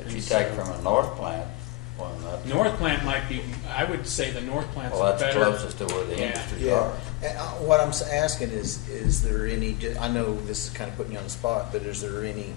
If And you so- take from a north plant, well, that's, North plant might be, I would say the north plant's well, that's better. closest to where the Yeah. industries Yeah. are. And what I'm asking is there any, I know this is kind of putting you on the spot, but is there any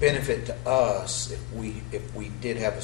benefit to us if we did have a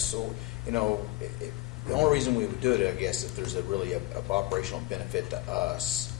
the only reason we would do it, I guess, if there's a really a operational benefit to us.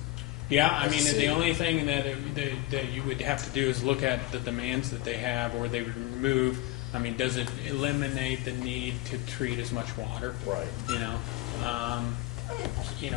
Yeah, I As a mean, city. the only thing that you would have to do is look at the demands that they have, or they would remove. I mean, does it eliminate the need to treat as much water? Right.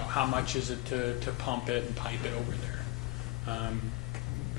How much is it to pump it and pipe it over there?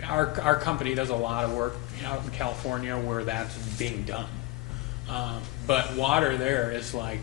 Our company does a lot of work out in California where that's being done. But water there is like,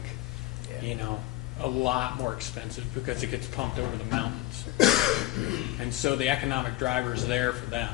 a lot more expensive because it gets pumped over the mountains. And so the economic driver is there for them.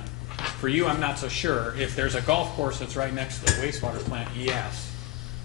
For you, I'm not so sure. If there's a golf course that's right next to the wastewater plant, yes.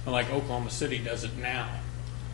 Like Oklahoma City does it now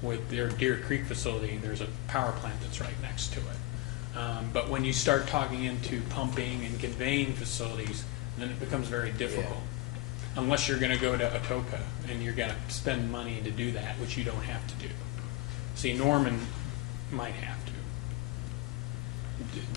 with their Deer Creek facility. There's a power plant that's right next to it. But when you start talking into pumping and conveying facilities, then it becomes very difficult. Unless you're going to go to Atoka and you're going to spend money to do that, which you don't have to do. See, Norman might have to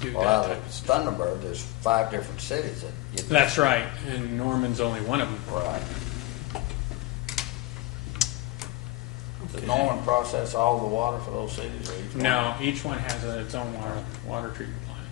do Well, that out type of of stuff. Thunderbird, there's 5 different cities that get. That's right, and Norman's only one of them. Right. Does Norman process all the water for those cities, or each one? No, each one has its own water treatment plant,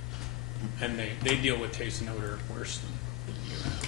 and they deal with taste and odor worse than you have.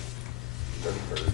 Dirty bird.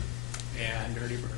Yeah, and dirty bird.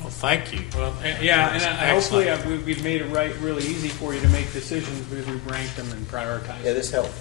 Well, thank you. Well, yeah, and hopefully Excellent. we've made it really easy for you to make decisions because we've ranked them and prioritized. Yeah, this helped.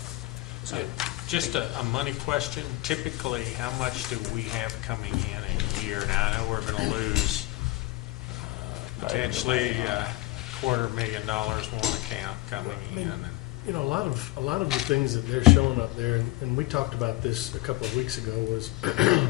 It's Uh, good. Just a money question. Typically, how much do we have coming in a year? Now, I know we're going to lose potentially $250,000 one account coming in. A lot of the things that they're showing up there, and we talked about this a couple of weeks ago, was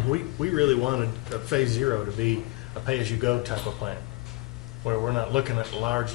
we really wanted phase 0 to be a pay-as-you-go type of plan, where we're not looking at large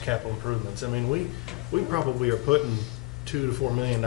capital improvements. I mean, we probably are putting $2 to $4 million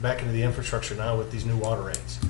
back into the infrastructure now with these new water rates.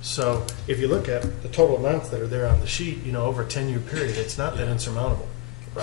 So if you look at the total amounts that are there on the sheet, over a 10-year period, it's not that insurmountable.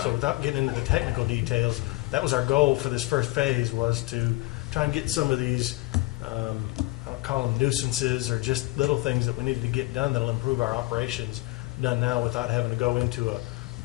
So without getting into the technical details, that was our goal for this first phase, was to try and get some of these, I'll call them nuisances, or just little things that we needed to get done that'll improve our operations done now without having to go into a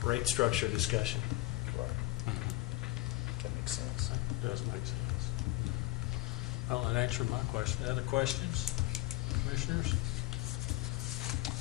rate structure discussion. That makes sense. Does make sense. Well, that answered my question. Other questions, commissioners?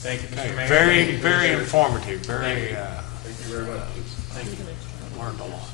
Thank you, Mr. Okay, Mayor. very, Thank you, very Commissioner. informative, very, Thank you. Thank you very much. Thank you. learned a lot.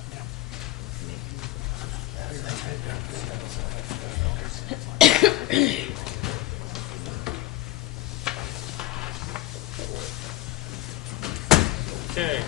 Okay.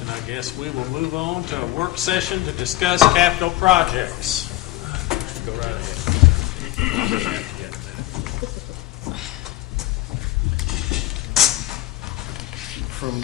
And I guess we will move on to a work session to discuss capital projects. Go right ahead. From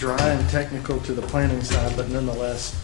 dry and technical to the planning side, but nonetheless,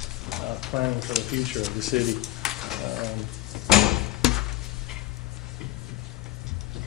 planning for the future of the city.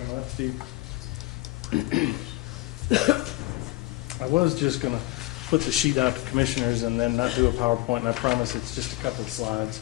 Well, that's deep. I was just going to put the sheet out to commissioners and then not do a PowerPoint, and I promise it's just a couple of slides.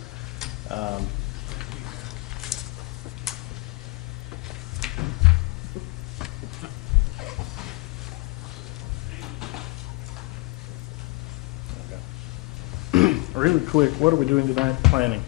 Really quick, what are we doing tonight? Planning.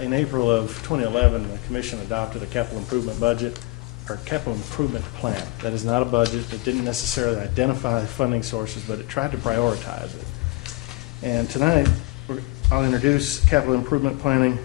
In April of 2011, the commission adopted a capital improvement budget, or capital improvement plan. That is not a budget. It didn't necessarily identify funding sources, but it tried to prioritize it. And tonight, I'll introduce capital improvement planning.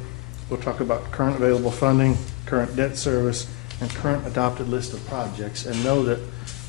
We'll talk about current available funding, current debt service, and current adopted list of projects. And know that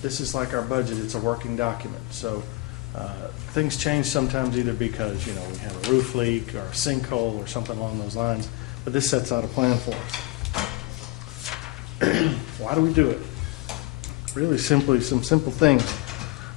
this is like our budget. It's a working document. So things change sometimes either because, we have a roof leak or a sinkhole or something along those lines. But this sets out a plan for us. Why do we do it? Really simply, some simple things.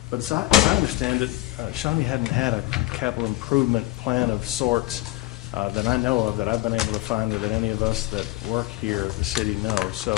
But as I understand it, Shawnee hadn't had a capital improvement plan of sorts that I know of, that I've been able to find, or that any of us that work here at the city know. So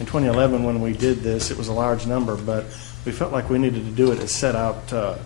in 2011, when we did this, it was a large number, but we felt like we needed to do it as set out a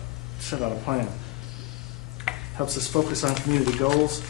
plan. Helps us focus on community goals,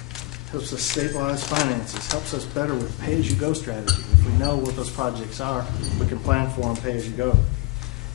helps us stabilize finances, helps us better with pay-as-you-go strategy. If we know what those projects are, we can plan for them pay-as-you-go.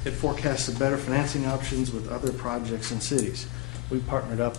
It forecasts the better financing options with other projects and cities. We partnered up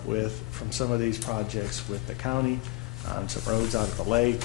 from some of these projects with the county on some roads out at the lake.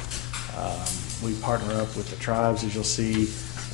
We partner up with the tribes, as you'll see,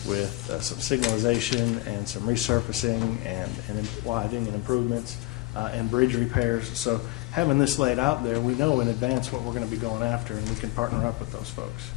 with some signalization and some resurfacing and widening and improvements and bridge repairs. So having this laid out there, we know in advance what we're going to be going after, and we can partner up with those folks.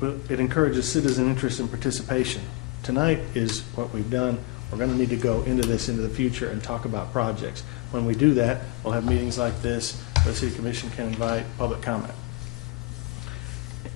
But it encourages citizen interest and participation. Tonight is what we've done. We're going to need to go into the future and talk about projects. When we do that, we'll have meetings like this where the City Commission can invite public comment.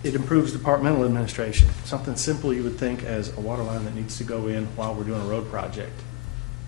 It improves departmental administration. Something simple you would think as a water line that needs to go in while we're doing a road project.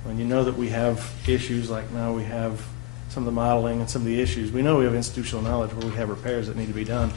When you know that we have issues like now we have some of the modeling and some of the issues, we know we have institutional knowledge where we have repairs that need to be done.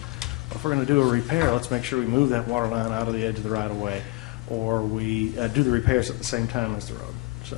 If we're going to do a repair, let's make sure we move that water line out of the edge of the right of way, or we do the repairs at the same time as the road. So,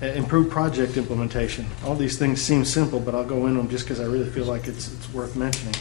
improved project implementation. All these things seem simple, but I'll go into them just because I really feel like it's worth mentioning.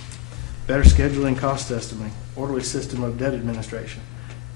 Better scheduling, cost estimating, orderly system of debt administration.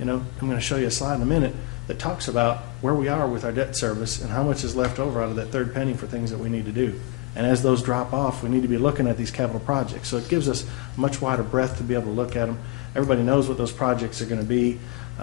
I'm going to show you a slide in a minute that talks about where we are with our debt service and how much is left over out of that third penny for things that we need to do. And as those drop off, we need to be looking at these capital projects. So it gives us a much wider breadth to be able to look at them. Everybody knows what those projects are going to be.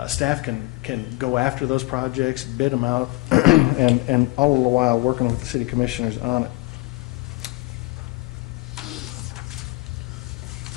Staff can go after those projects, bid them out, and all the while working with the city commissioners on it.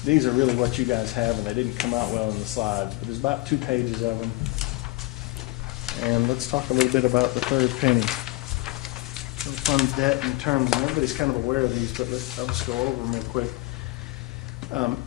These are really what you guys have, and they didn't come out well in the slides, but there's about 2 pages of them. And let's talk a little bit about the third penny. Fund debt and terms, and everybody's kind of aware of these, but I'll just go over them real quick.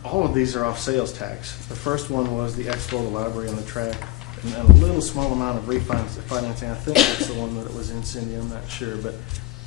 All of these are off sales tax. The first one was the expo, the library, and the track, and a little small amount of refinancing. I think that's the one that was in Cindy, I'm not sure. But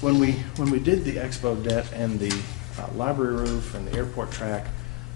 when we did the expo debt and the library roof and the airport track,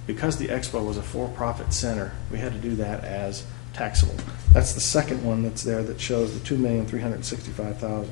because the expo was a for-profit center, we had to do that as taxable. That's the second one that's there that shows the $2,365,000.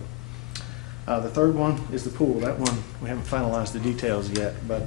The third one is the pool. That one, we haven't finalized the details yet, but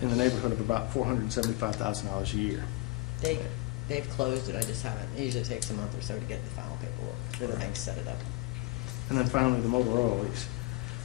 in the neighborhood of about $475,000 a year. They've closed it, I just haven't. It usually takes a month or so to get the final paperwork for the bank to set it up. And then finally, the Motorola lease.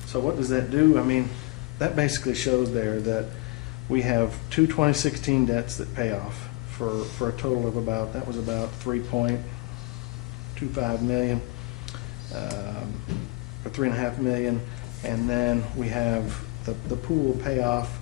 So what does that do? I mean, that basically shows there that we have 2 2016 debts that pay off for a total of about $3.25 million, or $3.5 million, and then we have the pool pay off.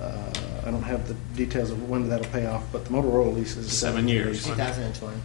I don't have the details of when that'll pay off, but the Motorola lease is 7 years. 2020.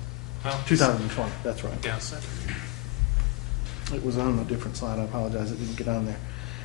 2020, that's right. Yeah, so It was on a different slide. I apologize, it didn't get on there.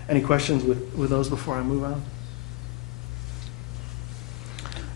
Any questions with those before I move on?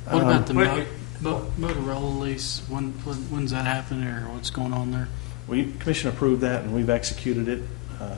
What about the wait. Motorola lease? When's that happening, or what's going on there? Commission approved that, and we've executed it.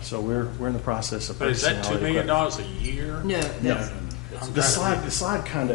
So we're in the process of But is purchasing that all $2 the million equipment. a year? No, No, that's, I'm the trying to- slide kind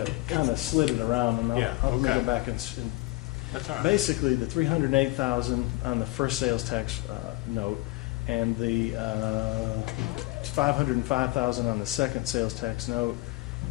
of slid it around, and Yeah, I'll okay. go back and That's all right. basically the 308,000 on the first sales tax note, and the 505,000 on the second sales tax note,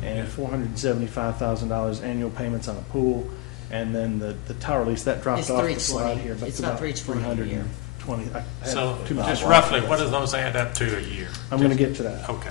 and $475,000 annual payments on a pool, and then the tower lease that dropped It's off the 320. slide here. But It's about 320 a year. 320. I had So too much just water. roughly, what do those add up to a year? I'm going to get to that. Okay.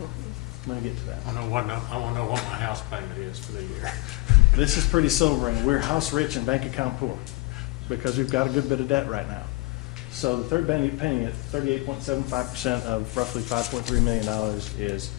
I'm going to get to that. I want to know what my house payment is for the year. This is pretty sobering. We're house rich and bank account poor because we've got a good bit of debt right now. So the third penny at 38.75% of roughly $5.3 million is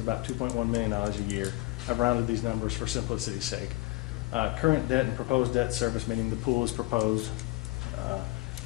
about $2.1 million a year. I've rounded these numbers for simplicity's sake. Current debt and proposed debt service, meaning the pool is proposed,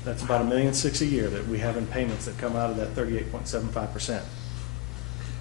that's about $1.6 million a year that we have in payments that come out of that 38.75%.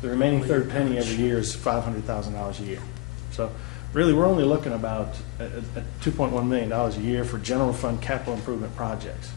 The remaining third penny every year is $500,000 a year. So really, we're only looking about at $2.1 million a year for general fund capital improvement projects.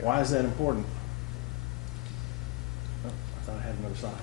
Why is that important? Oh, I thought I had another slide.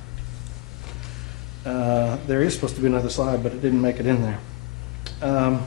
There is supposed to be another slide, but it didn't make it in there.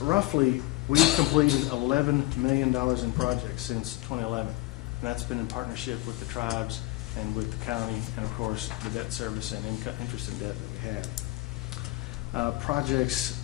Roughly, we've completed $11 million in projects since 2011. And that's been in partnership with the tribes and with the county, and of course, the debt service and interest in debt that we have. Projects,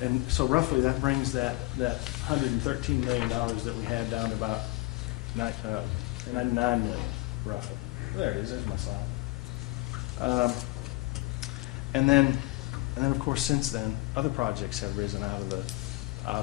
and so roughly that brings that $113 million that we had down to about $99 million, roughly. There it is, there's my slide. And then of course, since then, other projects have risen out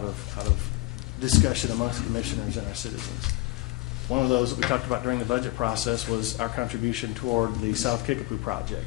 of discussion amongst commissioners and our citizens. One of those that we talked about during the budget process was our contribution toward the South Kickapoo project.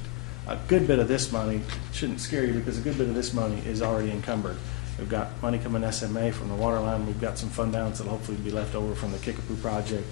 A good bit of this money shouldn't scare you because a good bit of this money is already encumbered. We've got money coming SMA from the water line. We've got some fund balance that'll hopefully be left over from the Kickapoo project,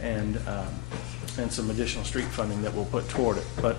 and some additional street funding that we'll put toward it. But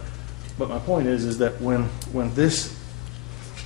my point is that when this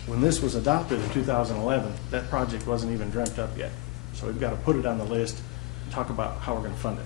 was adopted in 2011, that project wasn't even dreamt up yet. So we've got to put it on the list and talk about how we're going to fund it,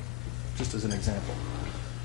just as an example.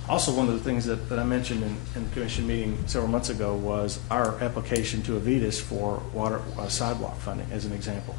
Also, one of the things that I mentioned in the commission meeting several months ago was our application to Avitas for water sidewalk funding, as an example.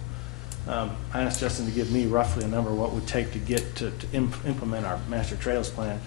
I asked Justin to give me roughly a number what it would take to get to implement our master trails plan.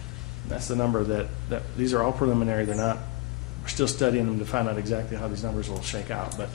That's the number that these are all preliminary. They're not. We're still studying them to find out exactly how these numbers will shake out. But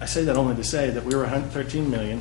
I say that only to say that we were $113 million.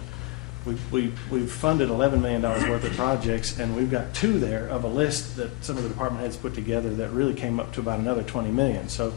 We've funded $11 million worth of projects, and we've got 2 there of a list that some of the department heads put together that really came up to about another $20 million. So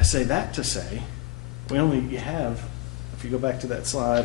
I say that to say we only have, if you go back to that slide,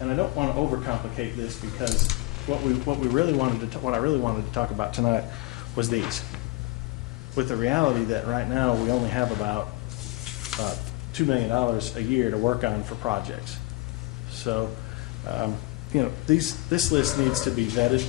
and I don't want to overcomplicate this because what I really wanted to talk about tonight was these. With the reality that right now we only have about $2 million a year to work on for projects. So, this list needs to be vetted.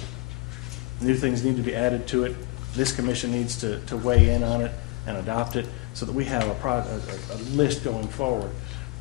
New things need to be added to it. This commission needs to weigh in on it and adopt it so that we have a list going forward.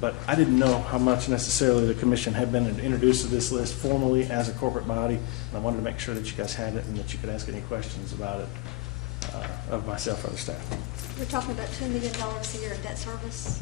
But I didn't know how much necessarily the commission had been introduced to this list formally as a corporate body, and I wanted to make sure that you guys had it and that you could ask any questions about it of myself or the staff. We're talking about $2 million a year in debt service,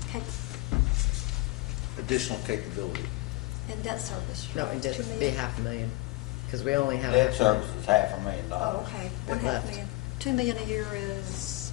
Additional capability. in debt service. no, it $2 just million. be $500,000, because we only have. Debt service is $500,000. Oh, okay, That $1.5 left. million. $2 million a year is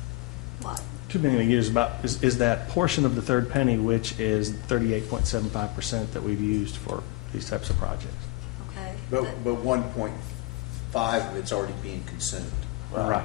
what? $2 million a year is that portion of the third penny, which is 38.75% that we've used for these types of projects. Okay. But 1.5 of it's already being consumed. Right.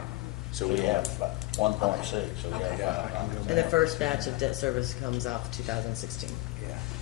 So So we we have have, about 1.6, so we have Okay. $500,000. And the first batch of debt service comes out for 2016.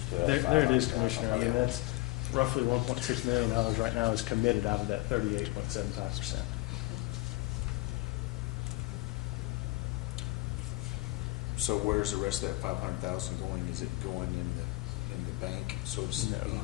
Still have There it is, $500,000. Commissioner. I mean, that's roughly $1.6 million right now is committed out of that 38.75%. so where's the rest of that 500,000 going? Is it going in the bank, so to speak? No.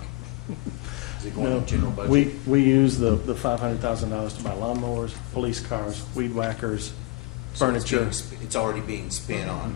Is it going No, in the general budget? we use the $500,000 to buy lawnmowers, police cars, weed whackers, So it's furniture. It's already being spent on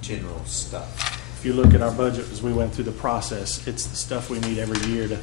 general stuff. if you look at our budget as we went through the process, it's the stuff we need every year to,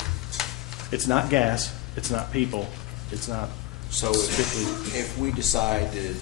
it's not gas, it's not people, it's not So strictly. if we decide to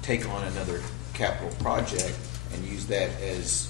take on another capital project and use that as,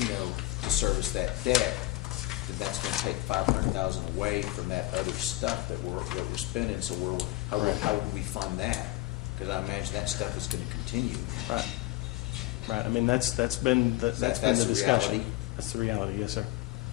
to service that debt, then that's gonna take 500,000 away from that other stuff that we're spending, so how would we fund that? Because I imagine that stuff is gonna continue. Right. Right, I mean, that's been the That's the discussion. reality? That's the reality, yes, sir.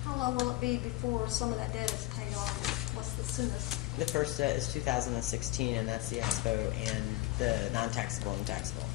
How long will it be before some of that debt is paid off? What's the soonest? The first set is 2016, and that's the expo and the non-taxable and taxable,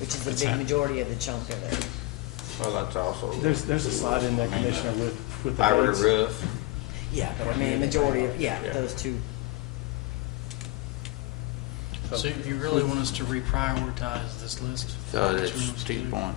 which is the big majority of the chunk of it. Well, that's also. There's a slide in there, Commissioner, with the Fiber dates. roof. Yeah, but I mean, majority of, Yeah. those two. So you really want us to reprioritize this list? So What that's you want us to Steve's do? point.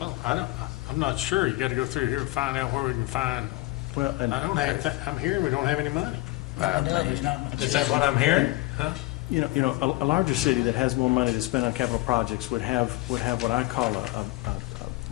Well, I'm not sure. You got to go through here and find out where we can find. Well, and I'm hearing we don't have any money. I know, there's not much. Is that what I'm hearing? Huh? a larger city that has more money to spend on capital projects would have what I call a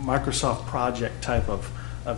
Microsoft project type of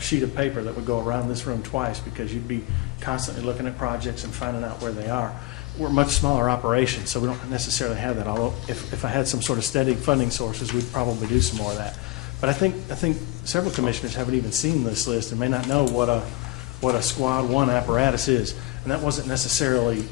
sheet of paper that would go around this room twice, because you'd be constantly looking at projects and finding out where they are. We're a much smaller operation, so we don't necessarily have that. Although if I had some sort of steady funding sources, we'd probably do some more of that. But I think several commissioners haven't even seen this list and may not know what a Squad 1 apparatus is. And that wasn't necessarily,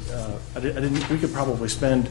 we could probably spend,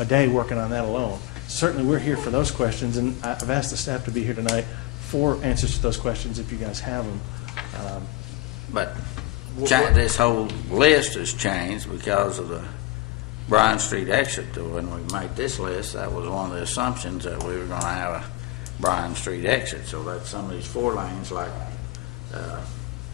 a day working on that alone. Certainly, we're here for those questions, and I've asked the staff to be here tonight for answers to those questions if you guys have them. But this whole list has changed because of the Bryan Street exit. When we made this list, that was one of the assumptions that we were going to have a Bryan Street exit. So that some of these 4 lanes, like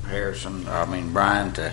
Bryan to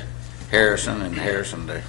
Harrison and Harrison to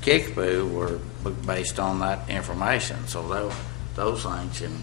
Kickapoo, were based on that information. So those things, and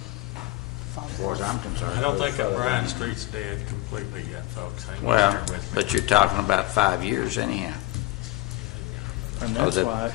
as far as I'm concerned, I don't think that further Bryan down. Street's dead completely yet, folks. Hang in Well, there with me. but you're talking about 5 years anyhow. And Oh, that's that- why,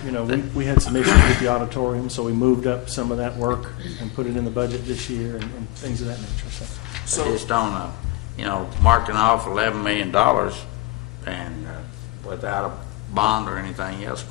we had some issues with the auditorium, so we moved up some of that work and put it in the budget this year and things of that nature. So. But just on marking off $11 million and without a bond or anything else, as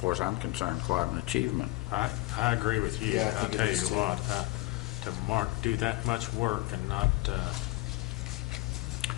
far as I'm concerned, quite an achievement. I agree with you. Yeah, I I'll think it tell you is too. what, do that much work and not,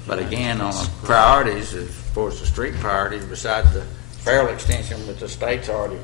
But again, on the priorities, as far as the street priorities, besides the Farrell extension with the state's already,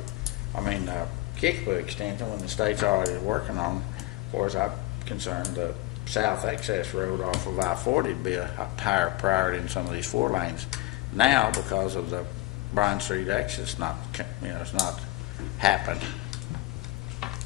Kickapoo extension, when the state's already working on, as far as I'm concerned, the south access road off of I-40 would be a higher priority in some of these 4 lanes. Now, because of the Bryan Street exit, it's not happened.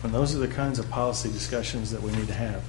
And those are the kinds of policy discussions that we need to have.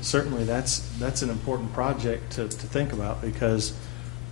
Certainly, that's an important project to think about, because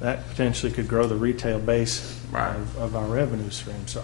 that potentially could grow the retail base Right. of our revenue stream. So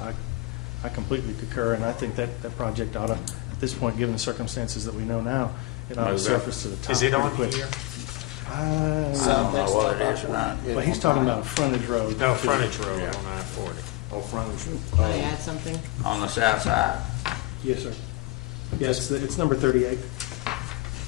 I completely concur, and I think that project ought to, at this point, given the circumstances that we know now, it ought to Move up. surface to the top. is it on pretty quick. here? I don't know what it is or not. Well, he's talking about a frontage road. No, frontage road on I-40. Oh, frontage. Want to add something? On the south side. Yes, sir. Yes, it's number 38.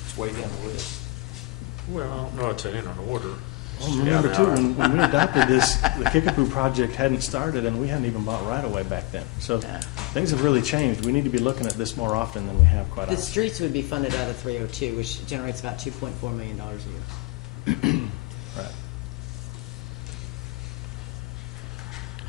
It's way down the list. Well, I don't know it's in an order. Well, remember too, when we adopted this, the Kickapoo project hadn't started, and we hadn't even bought right-of-way back then. So Yeah. things have really changed. We need to be looking at this more often than we have, quite The honestly. streets would be funded out of 302, which generates about $2.4 million a year. Right.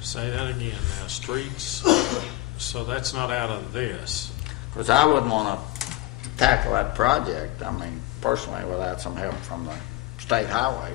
Say that again now, streets, so that's not out of this. Because I wouldn't want to tackle that project, personally, without some help from the state highway.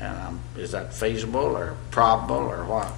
And is that feasible or probable or what?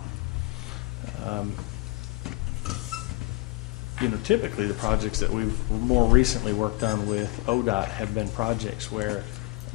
Typically, the projects that we've more recently worked on with ODOT have been projects where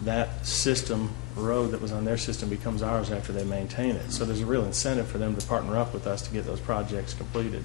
that system, road that was on their system, becomes ours after they maintain it. So there's a real incentive for them to partner up with us to get those projects completed.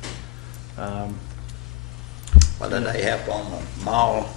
Well, did they help on the mall,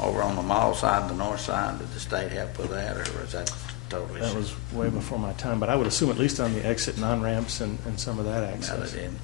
over on the mall side, the north side? Did the state help with that, or was that totally? That was way before my time, but I would assume at least on the exit and on-ramps and some of that No, access. they didn't.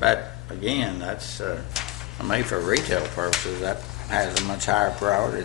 But again, that's, for retail purposes, that has a much higher priority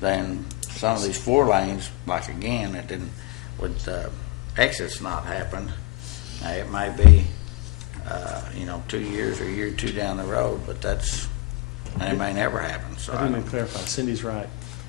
than some of these 4 lanes, like again, it didn't, with exits not happen, it may be, 2 years or a year or 2 down the road, but it may never happen, so. I didn't clarify, Cindy's right.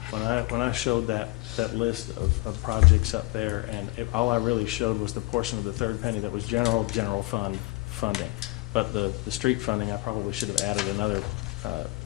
When I showed that list of projects up there, and all I really showed was the portion of the third penny that was general fund funding. But the street funding, I probably should have added another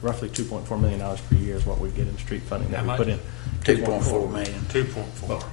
roughly $2.4 million per year is what we get in street funding that we put in. 2.4 million. 2.4.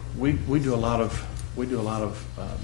We do a lot of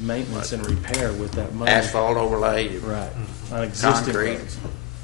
maintenance and repair with that money. Asphalt overlay, Right, on existing Concrete. roads.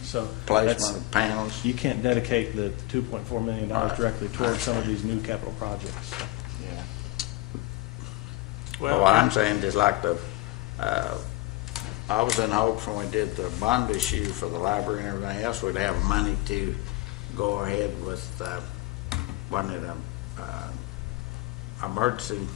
So placement that's, of panels. you can't dedicate the $2.4 million Right. directly towards some of these new capital projects. Well, what I'm saying is like I was in hopes when we did the bond issue for the library and everything else, we'd have money to go ahead with, wasn't it emergency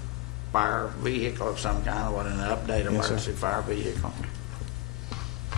fire vehicle of some kind, wasn't it an update Yes, sir. emergency fire vehicle?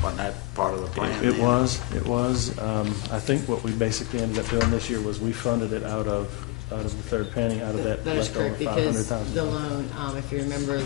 Wasn't that part of the plan? It then? was. I think what we basically ended up doing this year was we funded it out of the third penny, out of that That is leftover correct, because the 500,000. loan, if you remember,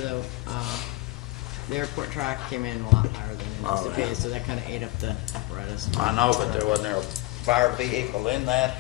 the airport track came in a lot higher than anticipated, so that kind of ate up the apparatus. I know, but there wasn't a fire vehicle in that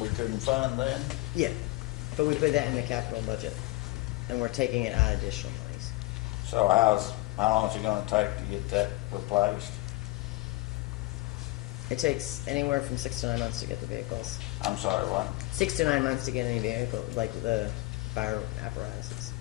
we couldn't fund then? Yeah, but we put that in the capital budget, and we're taking it out of additional monies. So how long is it gonna take to get that replaced? It takes anywhere from 6 to 9 months to get the vehicles. I'm sorry, what? 6 to 9 months to get any vehicle, like the fire apparatuses.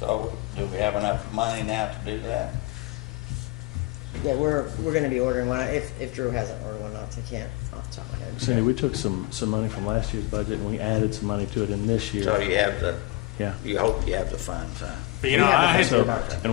So do we have enough money now to do that? Yeah, we're going to be ordering one. If Drew hasn't ordered one, I can't off the top of my head. Cindy, we took some money from last year's budget and we added some money to it in this year. So you have Yeah. you hope you have the funds, huh? But I had So, and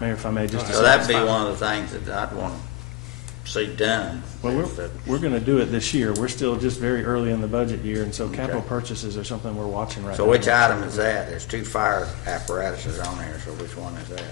Mayor, if I may, just to So that'd be one of the things that I'd want to see done. Well, is that- we're going to do it this year. We're still just very early in the budget year, and so capital purchases are something we're watching right now. So which item is that? There's 2 fire apparatuses on there, so which one is that?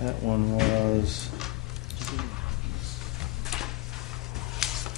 That one was,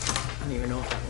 I don't even know if that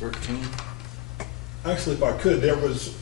one. 13? Actually, if I could, there was,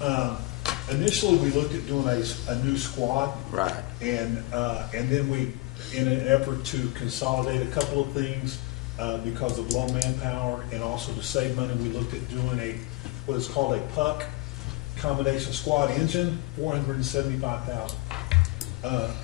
initially, we looked at doing a new squad. Right. And then we, in an effort to consolidate a couple of things, because of low manpower and also to save money, we looked at doing what is called a PUC, combination squad engine, $475,000.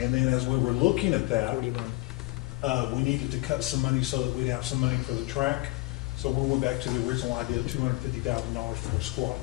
And then as we were looking at that, 41. we needed to cut some money so that we'd have some money for the track. So we went back to the original idea of $250,000 for a squad.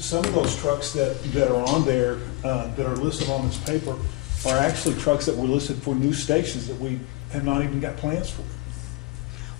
Some of those trucks that are on there, that are listed on this paper, are actually trucks that were listed for new stations that we have not even got plans for.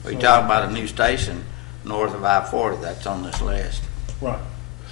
We talk about a new station north of I-40, that's on this list. Right.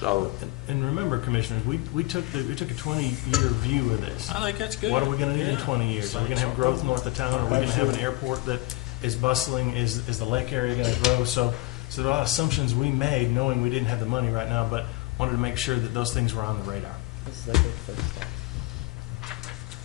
So, and remember, Commissioners, we took a 20-year view of this. I think that's good. What are we going to need in Yeah. 20 years? Are we going to have growth north of town? Are we going to have an airport that is bustling? Is the lake area going to grow? So there are a lot of assumptions we made, knowing we didn't have the money right now, but wanted to make sure that those things were on the radar. This is like the first step.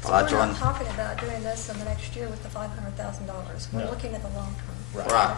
So that's we're one. not talking about doing this in the next year with the $500,000. We're No. looking at the long term. Right.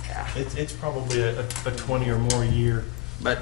Okay. It's probably a 20 or more year. but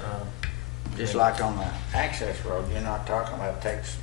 just like on the access road, you're not talking about it takes,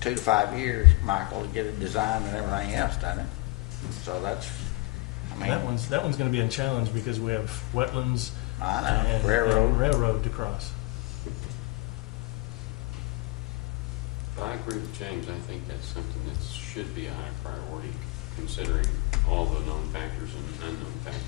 2 to 5 years, Michael, to get it designed and everything else, doesn't it? So that's, I mean, That one's going to be a challenge because we have wetlands I know, and railroad to cross. I agree with James. I think that's something that should be a high priority, considering all the known factors and unknown factors.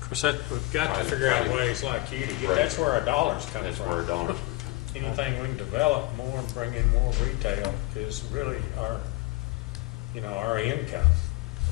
Of course, we've got to figure out ways like you to get, that's where our dollars come That's from. where our dollars would come. Anything we can develop more and bring in more retail is really our income.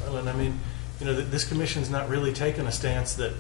Well, and I mean, this commission's not really taken a stance that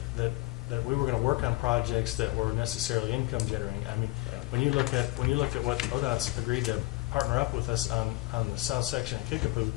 we were going to work on projects that were necessarily income generating. I mean, when you look at what ODOT's agreed to partner up with us on the south section of Kickapoo,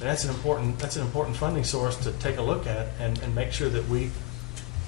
that's an important funding source to take a look at and make sure that we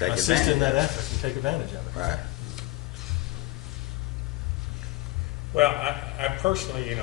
take assist in advantage that of it. effort and take advantage of it. Right. Well, I personally,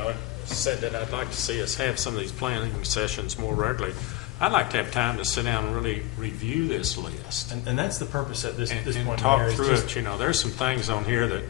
said that I'd like to see us have some of these planning sessions more regularly. I'd like to have time to sit down and really review this list. And that's the purpose at this And point in the talk year, is through just- it, there's some things on here that,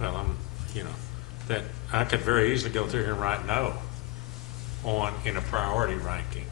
well, that I could very easily go through here and write no on in a priority ranking.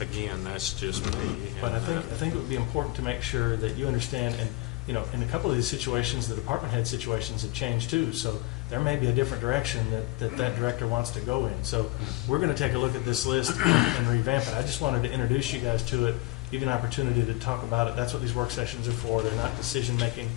Again, that's just me. But I and, think it would be important to make sure that you understand, and, in a couple of these situations, the department head situations have changed too, so there may be a different direction that director wants to go in. So we're gonna take a look at this list and revamp it. I just wanted to introduce you guys to it, give you an opportunity to talk about it. That's what these work sessions are for. They're not decision-making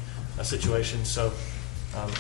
situations, so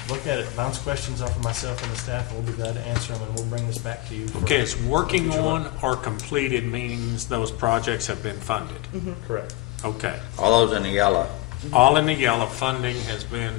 look at it, bounce questions off of myself and the staff, and we'll be glad to answer them, and we'll bring this back to you. Okay, it's working on or completed means those projects have been funded. Correct. Okay. All those in the yellow, All in the yellow, funding has been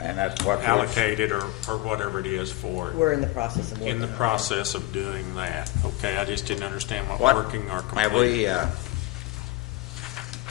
and that's what. allocated or whatever it is for it. We're in the process of working In the on it. process of doing that. Okay, I just didn't understand what What, working or have completed. we,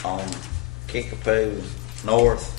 on Kickapoo North,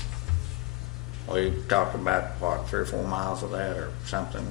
we talked about, what, 3 or 4 miles of that or something?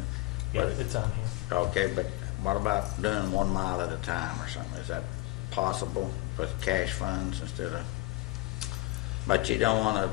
Yeah, But- it's on here. Okay, but what about doing 1 mile at a time or something? Is that possible with cash funds instead of, but you don't want to,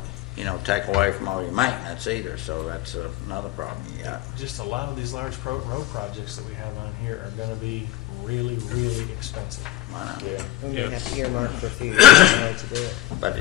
take away from all your maintenance either, so that's another problem you got. Just a lot of these large road projects that we have on here are gonna be really, really expensive. Why not? We may have to earmark for a few years to do it. But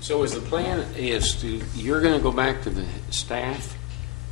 So is the plan is you're going to go back to the staff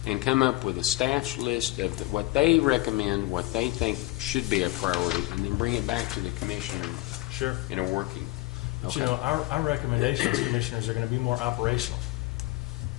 and come up with a staff's list of what they recommend, what they think should be a priority, and then bring it back to the commissioner Sure. in a working. But, our recommendations, commissioners, are gonna be more operational.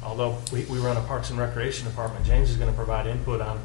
Although we run a Parks and Recreation Department, James is gonna provide input on,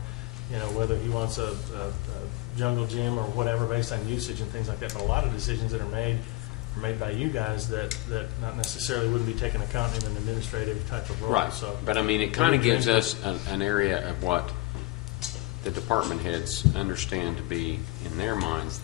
whether he wants a jungle gym or whatever based on usage and things like that. But a lot of decisions that are made by you guys that not necessarily wouldn't be taken account in an administrative type of role. Right, So, but I mean, it kind of gives us an area of what the department heads understand to be, in their minds,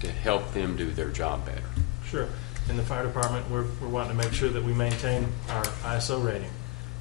to help them do their job better. sure. In the fire department, we're wanting to make sure that we maintain our ISO rating.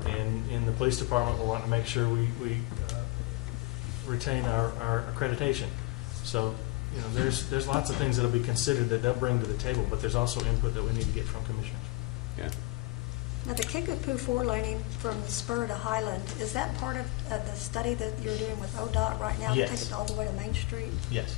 And in the police department, we're wanting to make sure we retain our accreditation. So, there's lots of things that'll be considered that they'll bring to the table, but there's also input that we need to get from commissioners. Yeah. Now, the Kickapoo four-laning from the spur to Highland, is that part of the study that you're doing with ODOT right now? Yes. To take it all the way to Main Street? Yes.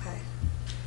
Okay.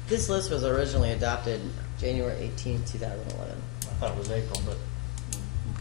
This list was originally adopted January 18th, 2011. I thought it was April, but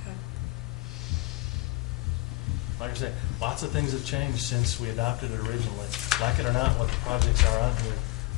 Okay. like I said, lots of things have changed since we adopted it originally. Like it or not, what the projects are on here,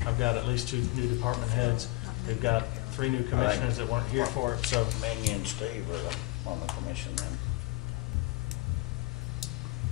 I've got at least 2 new department heads. We've got 3 new commissioners that weren't here for it, so. Minnie and Steve were on the commission then.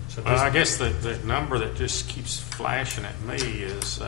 so I guess the number that just keeps flashing at me is,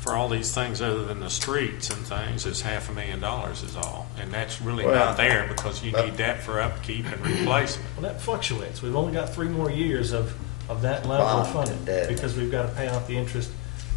for all these things other than the streets and things, is $500,000 is all. And that's really Well, not there because you need that for upkeep and replacement. Well, that fluctuates. We've only got 3 more years of that level of Bond funding and debt. because we've got to pay off the interest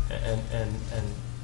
and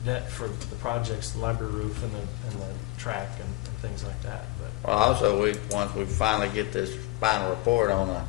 debt for the projects, the library roof and the track and things like that. But Well, also, once we finally get this final report on a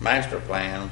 master plan,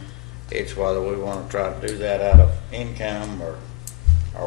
it's whether we want to try to do that out of income or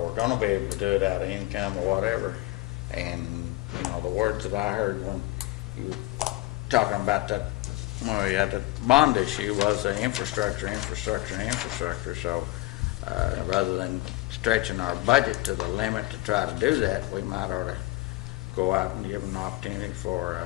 we're going to be able to do it out of income or whatever. And, the words that I heard when you were talking about that, when we had the bond issue was the infrastructure. So, rather than stretching our budget to the limit to try to do that, we might ought to go out and give them an opportunity for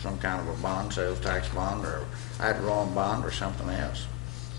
some kind of a bond, sales tax bond or ad valorem bond or something else.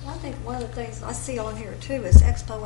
Well, I think one of the things I see on here too is Expo.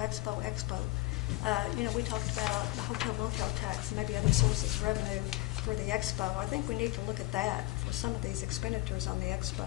We talked about the hotel motel tax and maybe other sources of revenue for the Expo. I think we need to look at that for some of these expenditures on the Expo.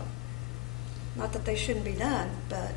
Not that they shouldn't be done, but,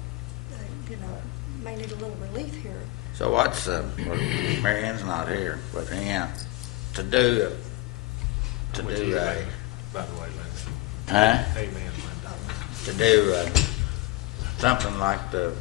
may need a little relief here. So what's, Mary Ann's not here, but anyhow, to do By the way, Linda. huh? Amen, Linda. To do something like to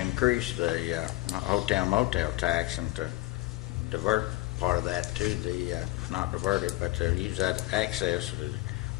increase the hotel motel tax and to divert part of that to the, not divert it, but to use that access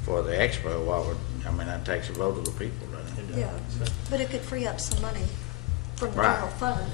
for the expo, that takes a vote of the people, doesn't it? Yeah, but it could free up some money from the Right. general fund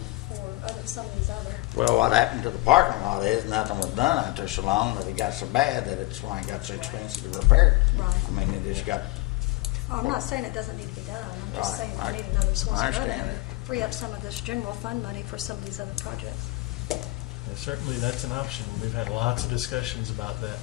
some of these other. Well, what happened to the parking lot is nothing was done out there so long that it got so bad that it's why it got so expensive to repair it. Right. I mean, it just got, Well, I'm not saying it doesn't need to be done, I'm just Right. saying I- we need another source I of revenue. understand it. Free up some of this general fund money for some of these other projects. Yeah, certainly, that's an option. We've had lots of discussions about that.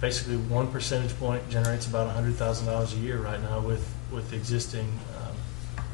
Basically, 1 percentage point generates about $100,000 a year right now with existing.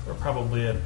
We're probably at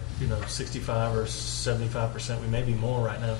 65 or 75%. We may be more right now.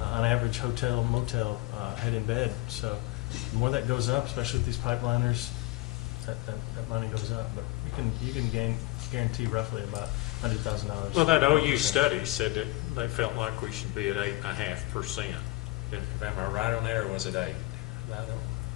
On average, hotel, motel, head in bed. So the more that goes up, especially with these pipeliners, that money goes up. But you can guarantee roughly about $100,000. Well, that OU study said that they felt like we should be at 8.5%. Am I right on that, or was it 8?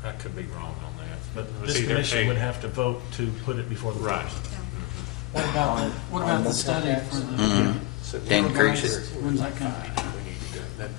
I could be wrong on that. But It was this either commission 8. would have to vote to put it before the Right. voters. What about the study for the? mm-hmm. to increase it. When's that coming?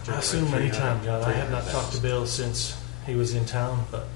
I assume anytime, John. I have not talked to Bill since he was in town, but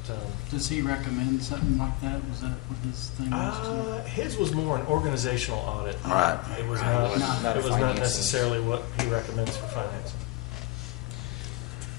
Does he recommend something like that? Was that what his thing was? his was more an organizational audit. Right. It was Not not. It was not necessarily what he recommends for financing.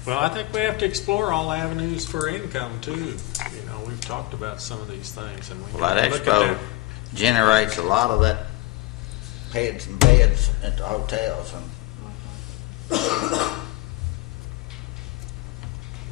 Well, I think we have to explore all avenues for income too. We've talked about some of these things, and we Well, that need to look at expo that. generates a lot of that heads and beds at the hotels, and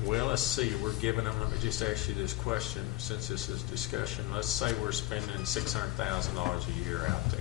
Well, let's see, we're giving them, let me just ask you this question, since this is discussion. Let's say we're spending $600,000 a year out there.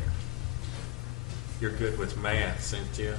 You're good with math, Cynthia.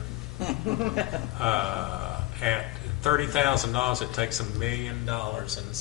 At $30,000, it takes $1 million in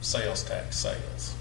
sales tax sales.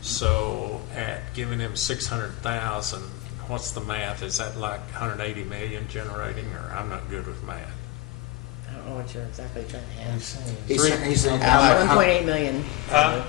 So at giving them 600,000, what's the math? Is that like 180 million generating, or I'm not good with math? I don't know what you're exactly trying to have. he's saying how much, 1.8 million. How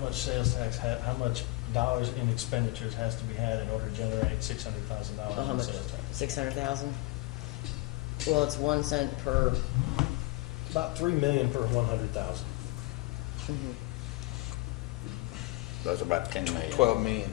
much sales tax, how much dollars in expenditures has to be had in order to generate $600,000 Well, how in much? sales tax? 600,000. Well, it's 1 cent per. About $3 million per 100,000. that's about 10 million. 12 million.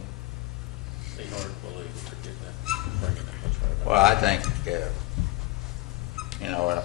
Be hard to believe to get that, bring it that much. Well, I think,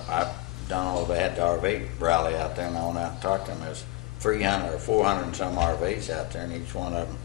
I've done all that RV rally out there, and I went out and talked to them. There's 300 or 400 and some RVs out there, and each one of them,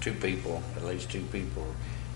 two people, at least two people,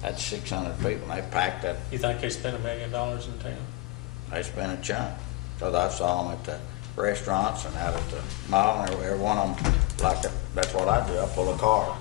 that's 600 people, and they packed that. You think they spent $1 million in town? They spent a chunk. So I saw them at the restaurants and out at the mall, and every one of them, that's what I do. I pull a car.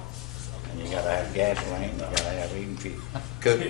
And you gotta have gasoline, you gotta have, even if you cook.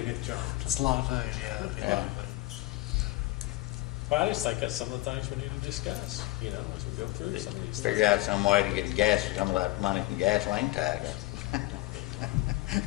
It's a lot of things, yeah. Yeah. Well, I just think that's some of the things we need to discuss, as we go through some of these things. Figure out some way to get some of that money from gasoline tax.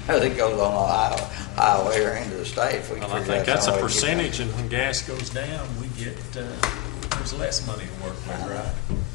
As it goes on the highway or into the state. We can Well, I figure think out that's some a way to get that. percentage, and when gas goes down, we get, there's less money to work with, right?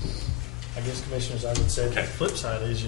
I guess, Commissioners, I would say Okay. the flip side is,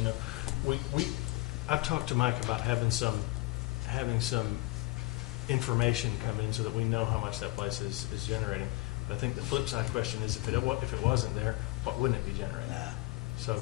I've talked to Mike about having some information come in so that we know how much that place is generating. But I think the flip side question is, if it wasn't there, what wouldn't it be generating? Nah. So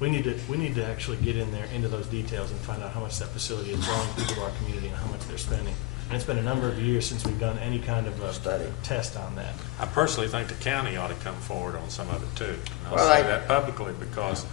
we need to actually get in there into those details and find out how much that facility is drawing people to our community and how much they're spending. And it's been a number of years since we've done any kind of a Study. test on that. I personally think the county ought to come forward on some of it too. And I'll Well, say I- that publicly because,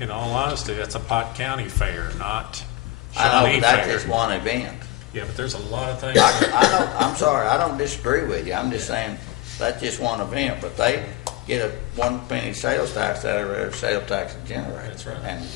in all honesty, that's a Pot County fair, not I know, Shawnee but that's fair. just one event. Yeah, but there's a lot of things. I'm sorry, I don't disagree with you. I'm just saying that's just one event, but they get a 1 penny sales tax out of their sales tax it generates. That's right. And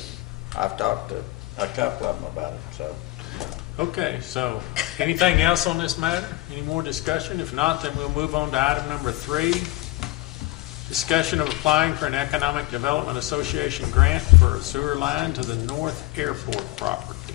I've talked to a couple of them about it, so. Okay, so anything else on this matter? Any more discussion? If not, then we'll move on to item number 3. Discussion of applying for an Economic Development Association grant for a sewer line to the North Airport property.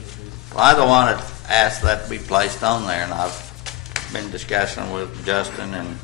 Well, I'm the one that asked that to be placed on there, and I've been discussing with Justin and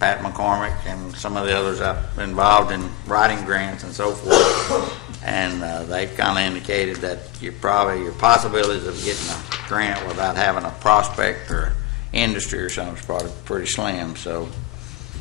Pat McCormick and some of the others involved in writing grants and so forth. And they've kind of indicated that your possibilities of getting a grant without having a prospect or industry or something is probably pretty slim. So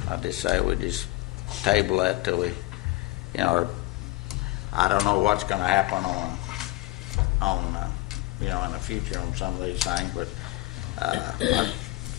I just say we just table that till we, I don't know what's going to happen on you know, in the future on some of these things, but,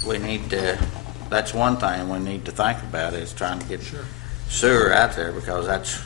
we need to, that's one thing we need to think about is trying to get sewer out there, because that's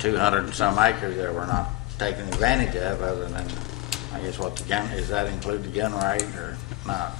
200 and some acres that we're not taking advantage of, other than, I guess, what the gun, does that include the gun range or not?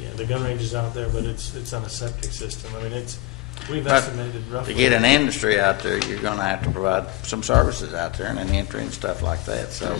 Yeah, the gun range is out there, but it's on a septic system. I mean, we've But estimated roughly. To get an industry out there, you're gonna have to provide some services out there and an entry and stuff like that, so.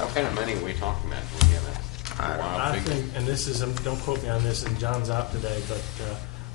What kind of money are we talking about? Do we have a wild I figure? think, and this is, don't quote me on this, and John's out today, but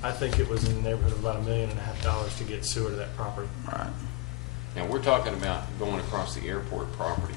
I think it was in the neighborhood of about $1.5 million to get sewer to that property. Right. Now, we're talking about going across the airport property.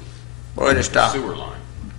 We're just The talking, sewer line.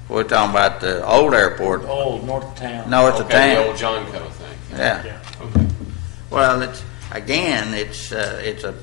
we're talking about the old airport. Old North Town. No, it's a Okay, the town. old John Co. thing. Yeah. Yeah. Okay. Well, it's a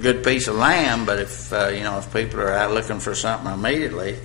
good piece of land, but if, if people are out looking for something immediately,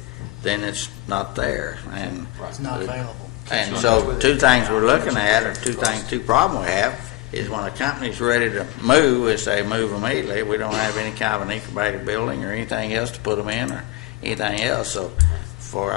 then it's not there. And It's not available. And so two things we're looking at, or two problems we have, is when a company's ready to move, if they move immediately, we don't have any kind of an incubator building or anything else to put them in or anything else. So as far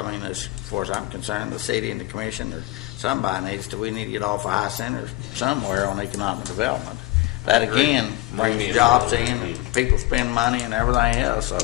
as I'm concerned, the city and the commission or somebody we need to get off of High Center somewhere on economic development. That again brings jobs in and people spend money and everything else, so.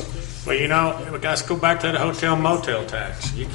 Well, we guys go back to the hotel motel tax. It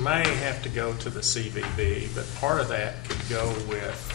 may have to go to the CVB, but part of that could go with,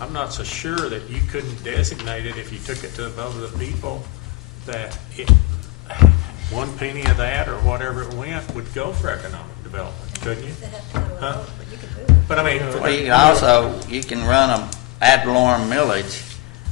I'm not so sure that you couldn't designate it if you took it to a vote of the people, that one penny of that or whatever it went would go for economic development, couldn't you? They have to go to a Huh? vote, but you can do it. But I mean, Well, you can run a ad valorem millage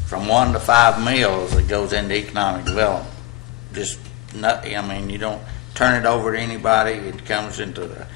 from 1 to 5 mills that goes into economic development. Just not, you don't turn it over to anybody. It comes into the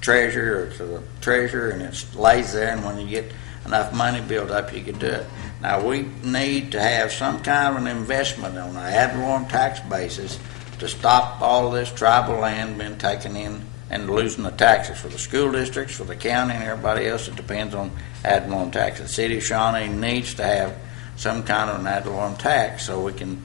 treasurer or to the treasurer, and it lays there. And when you get enough money built up, you can do it. Now we need to have some kind of an investment on an ad valorem tax basis to stop all of this tribal land being taken in and losing the taxes for the school districts, for the county, and everybody else that depends on ad valorem tax. The city of Shawnee needs to have some kind of an ad valorem tax so we can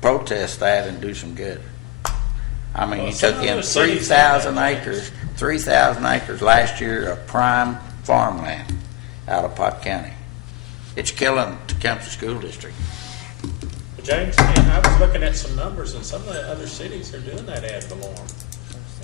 protest that and do some good. You took in 3,000 acres last year of prime farmland out of Pot County. It's killing the Tecumseh School District. James, I was looking at some numbers, and some of the other cities are doing that ad valorem.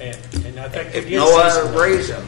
And I think If it no is other seasonal. reason,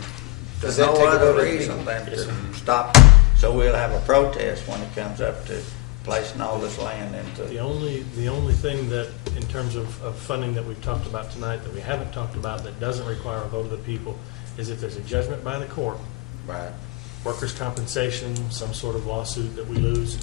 there's Does that no take other away reason than to stop, so we'll have a protest when it comes up to placing all this land The into. only thing that, in terms of funding that we've talked about tonight, that we haven't talked about, that doesn't require a vote of the people, is if there's a judgment by the court, Right. workers' compensation, some sort of lawsuit that we lose,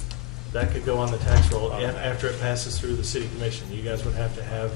that could go on the tax roll after it passes through the city commission. You guys would have to have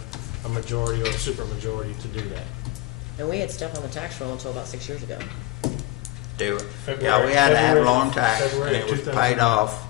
a majority or a supermajority to do that. And we had stuff on the tax roll until about 6 years ago. Do it. February- Yeah, we had an ad February- valorem tax, and February it was 2009. paid off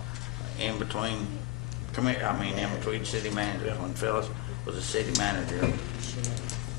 in between, in between city managers, Yeah. when Phyllis was a city manager,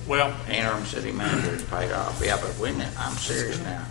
Well, interim city manager, it paid off. Yeah, but I'm serious now.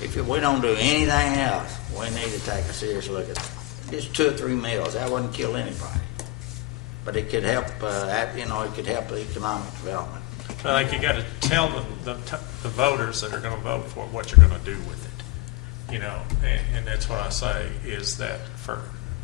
If we don't do anything else, we need to take a serious look at just 2 or 3 mills. That wouldn't kill anybody. But it could help, it could help the economic development. I think you got to tell the voters that are going to vote for it what you're going to do with it. And that's what I say is that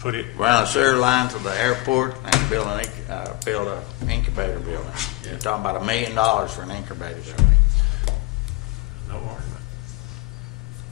put it. Run a sewer line to the airport and build an incubator building. You're talking about $1 million for an incubator building. No argument.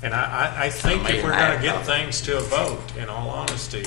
And I think if we're going to get things to a vote, in all honesty,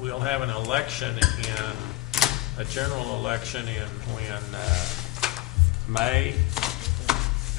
we'll have an election a general election in May,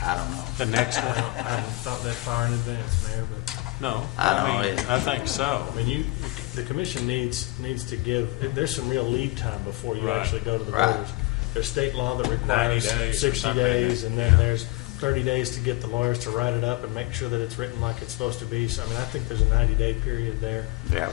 I don't know. the next one. I haven't thought that far in advance, Mayor, but No, I don't know. I think so. I mean, the commission needs to give, there's some real lead time before you Right. actually go to the Right. voters. There's state law that 90 requires days or 60 something. days, and then Yeah. there's 30 days to get the lawyers to write it up and make sure that it's written like it's supposed to be. So, I mean, I think there's a 90-day period there Yeah.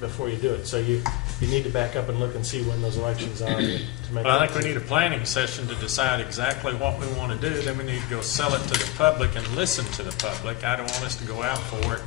before you do it. So you need to back up and look and see when those elections are to make. Well, I think we need a planning session to decide exactly what we want to do. Then we need to go sell it to the public and listen to the public. I don't want us to go out for it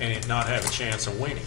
and it not have a chance of winning.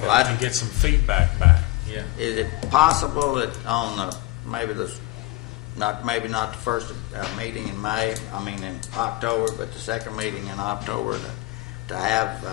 Well, And get some feedback back. Yeah. Is it possible that on the maybe maybe not the first meeting in May, in October, but the second meeting in October to have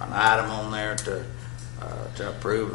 an item on there to approve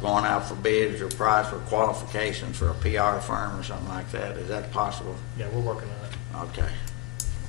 going out for bids or price for qualifications for a PR firm or something like that. Is that possible? Yeah, we're working on it. Okay.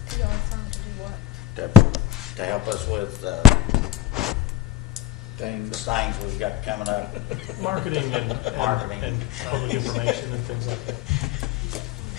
PR firm to do what? To help us with the Things. things we've got coming up. Marketing Marketing. and public information and things like that.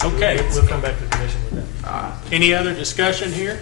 Okay. We'll come back to the commission with that. Any other discussion here?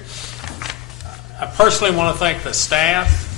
I personally want to thank the staff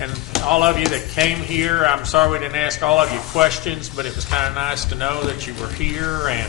and all of you that came here. I'm sorry we didn't ask all of you questions, but it was kind of nice to know that you were here and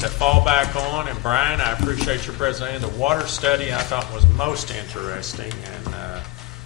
to fall back on. And Brian, I appreciate your presentation. The water study I thought was most interesting. And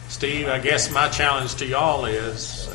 Steve, I guess my challenge to y'all is,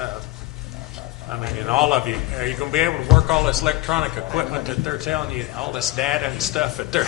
and all of you, are you going to be able to work all this electronic equipment that they're telling you, all this data and stuff that they're...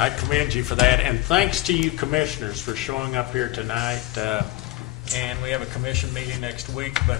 I commend you for that, and thanks to you commissioners for showing up here tonight. And we have a commission meeting next week, but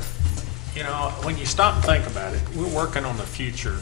when you stop and think about it, we're working on the future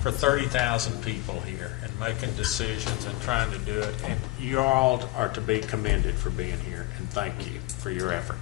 for 30,000 people here and making decisions and trying to do it. And you all are to be commended for being here, and thank you for your effort.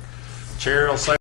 Chair will say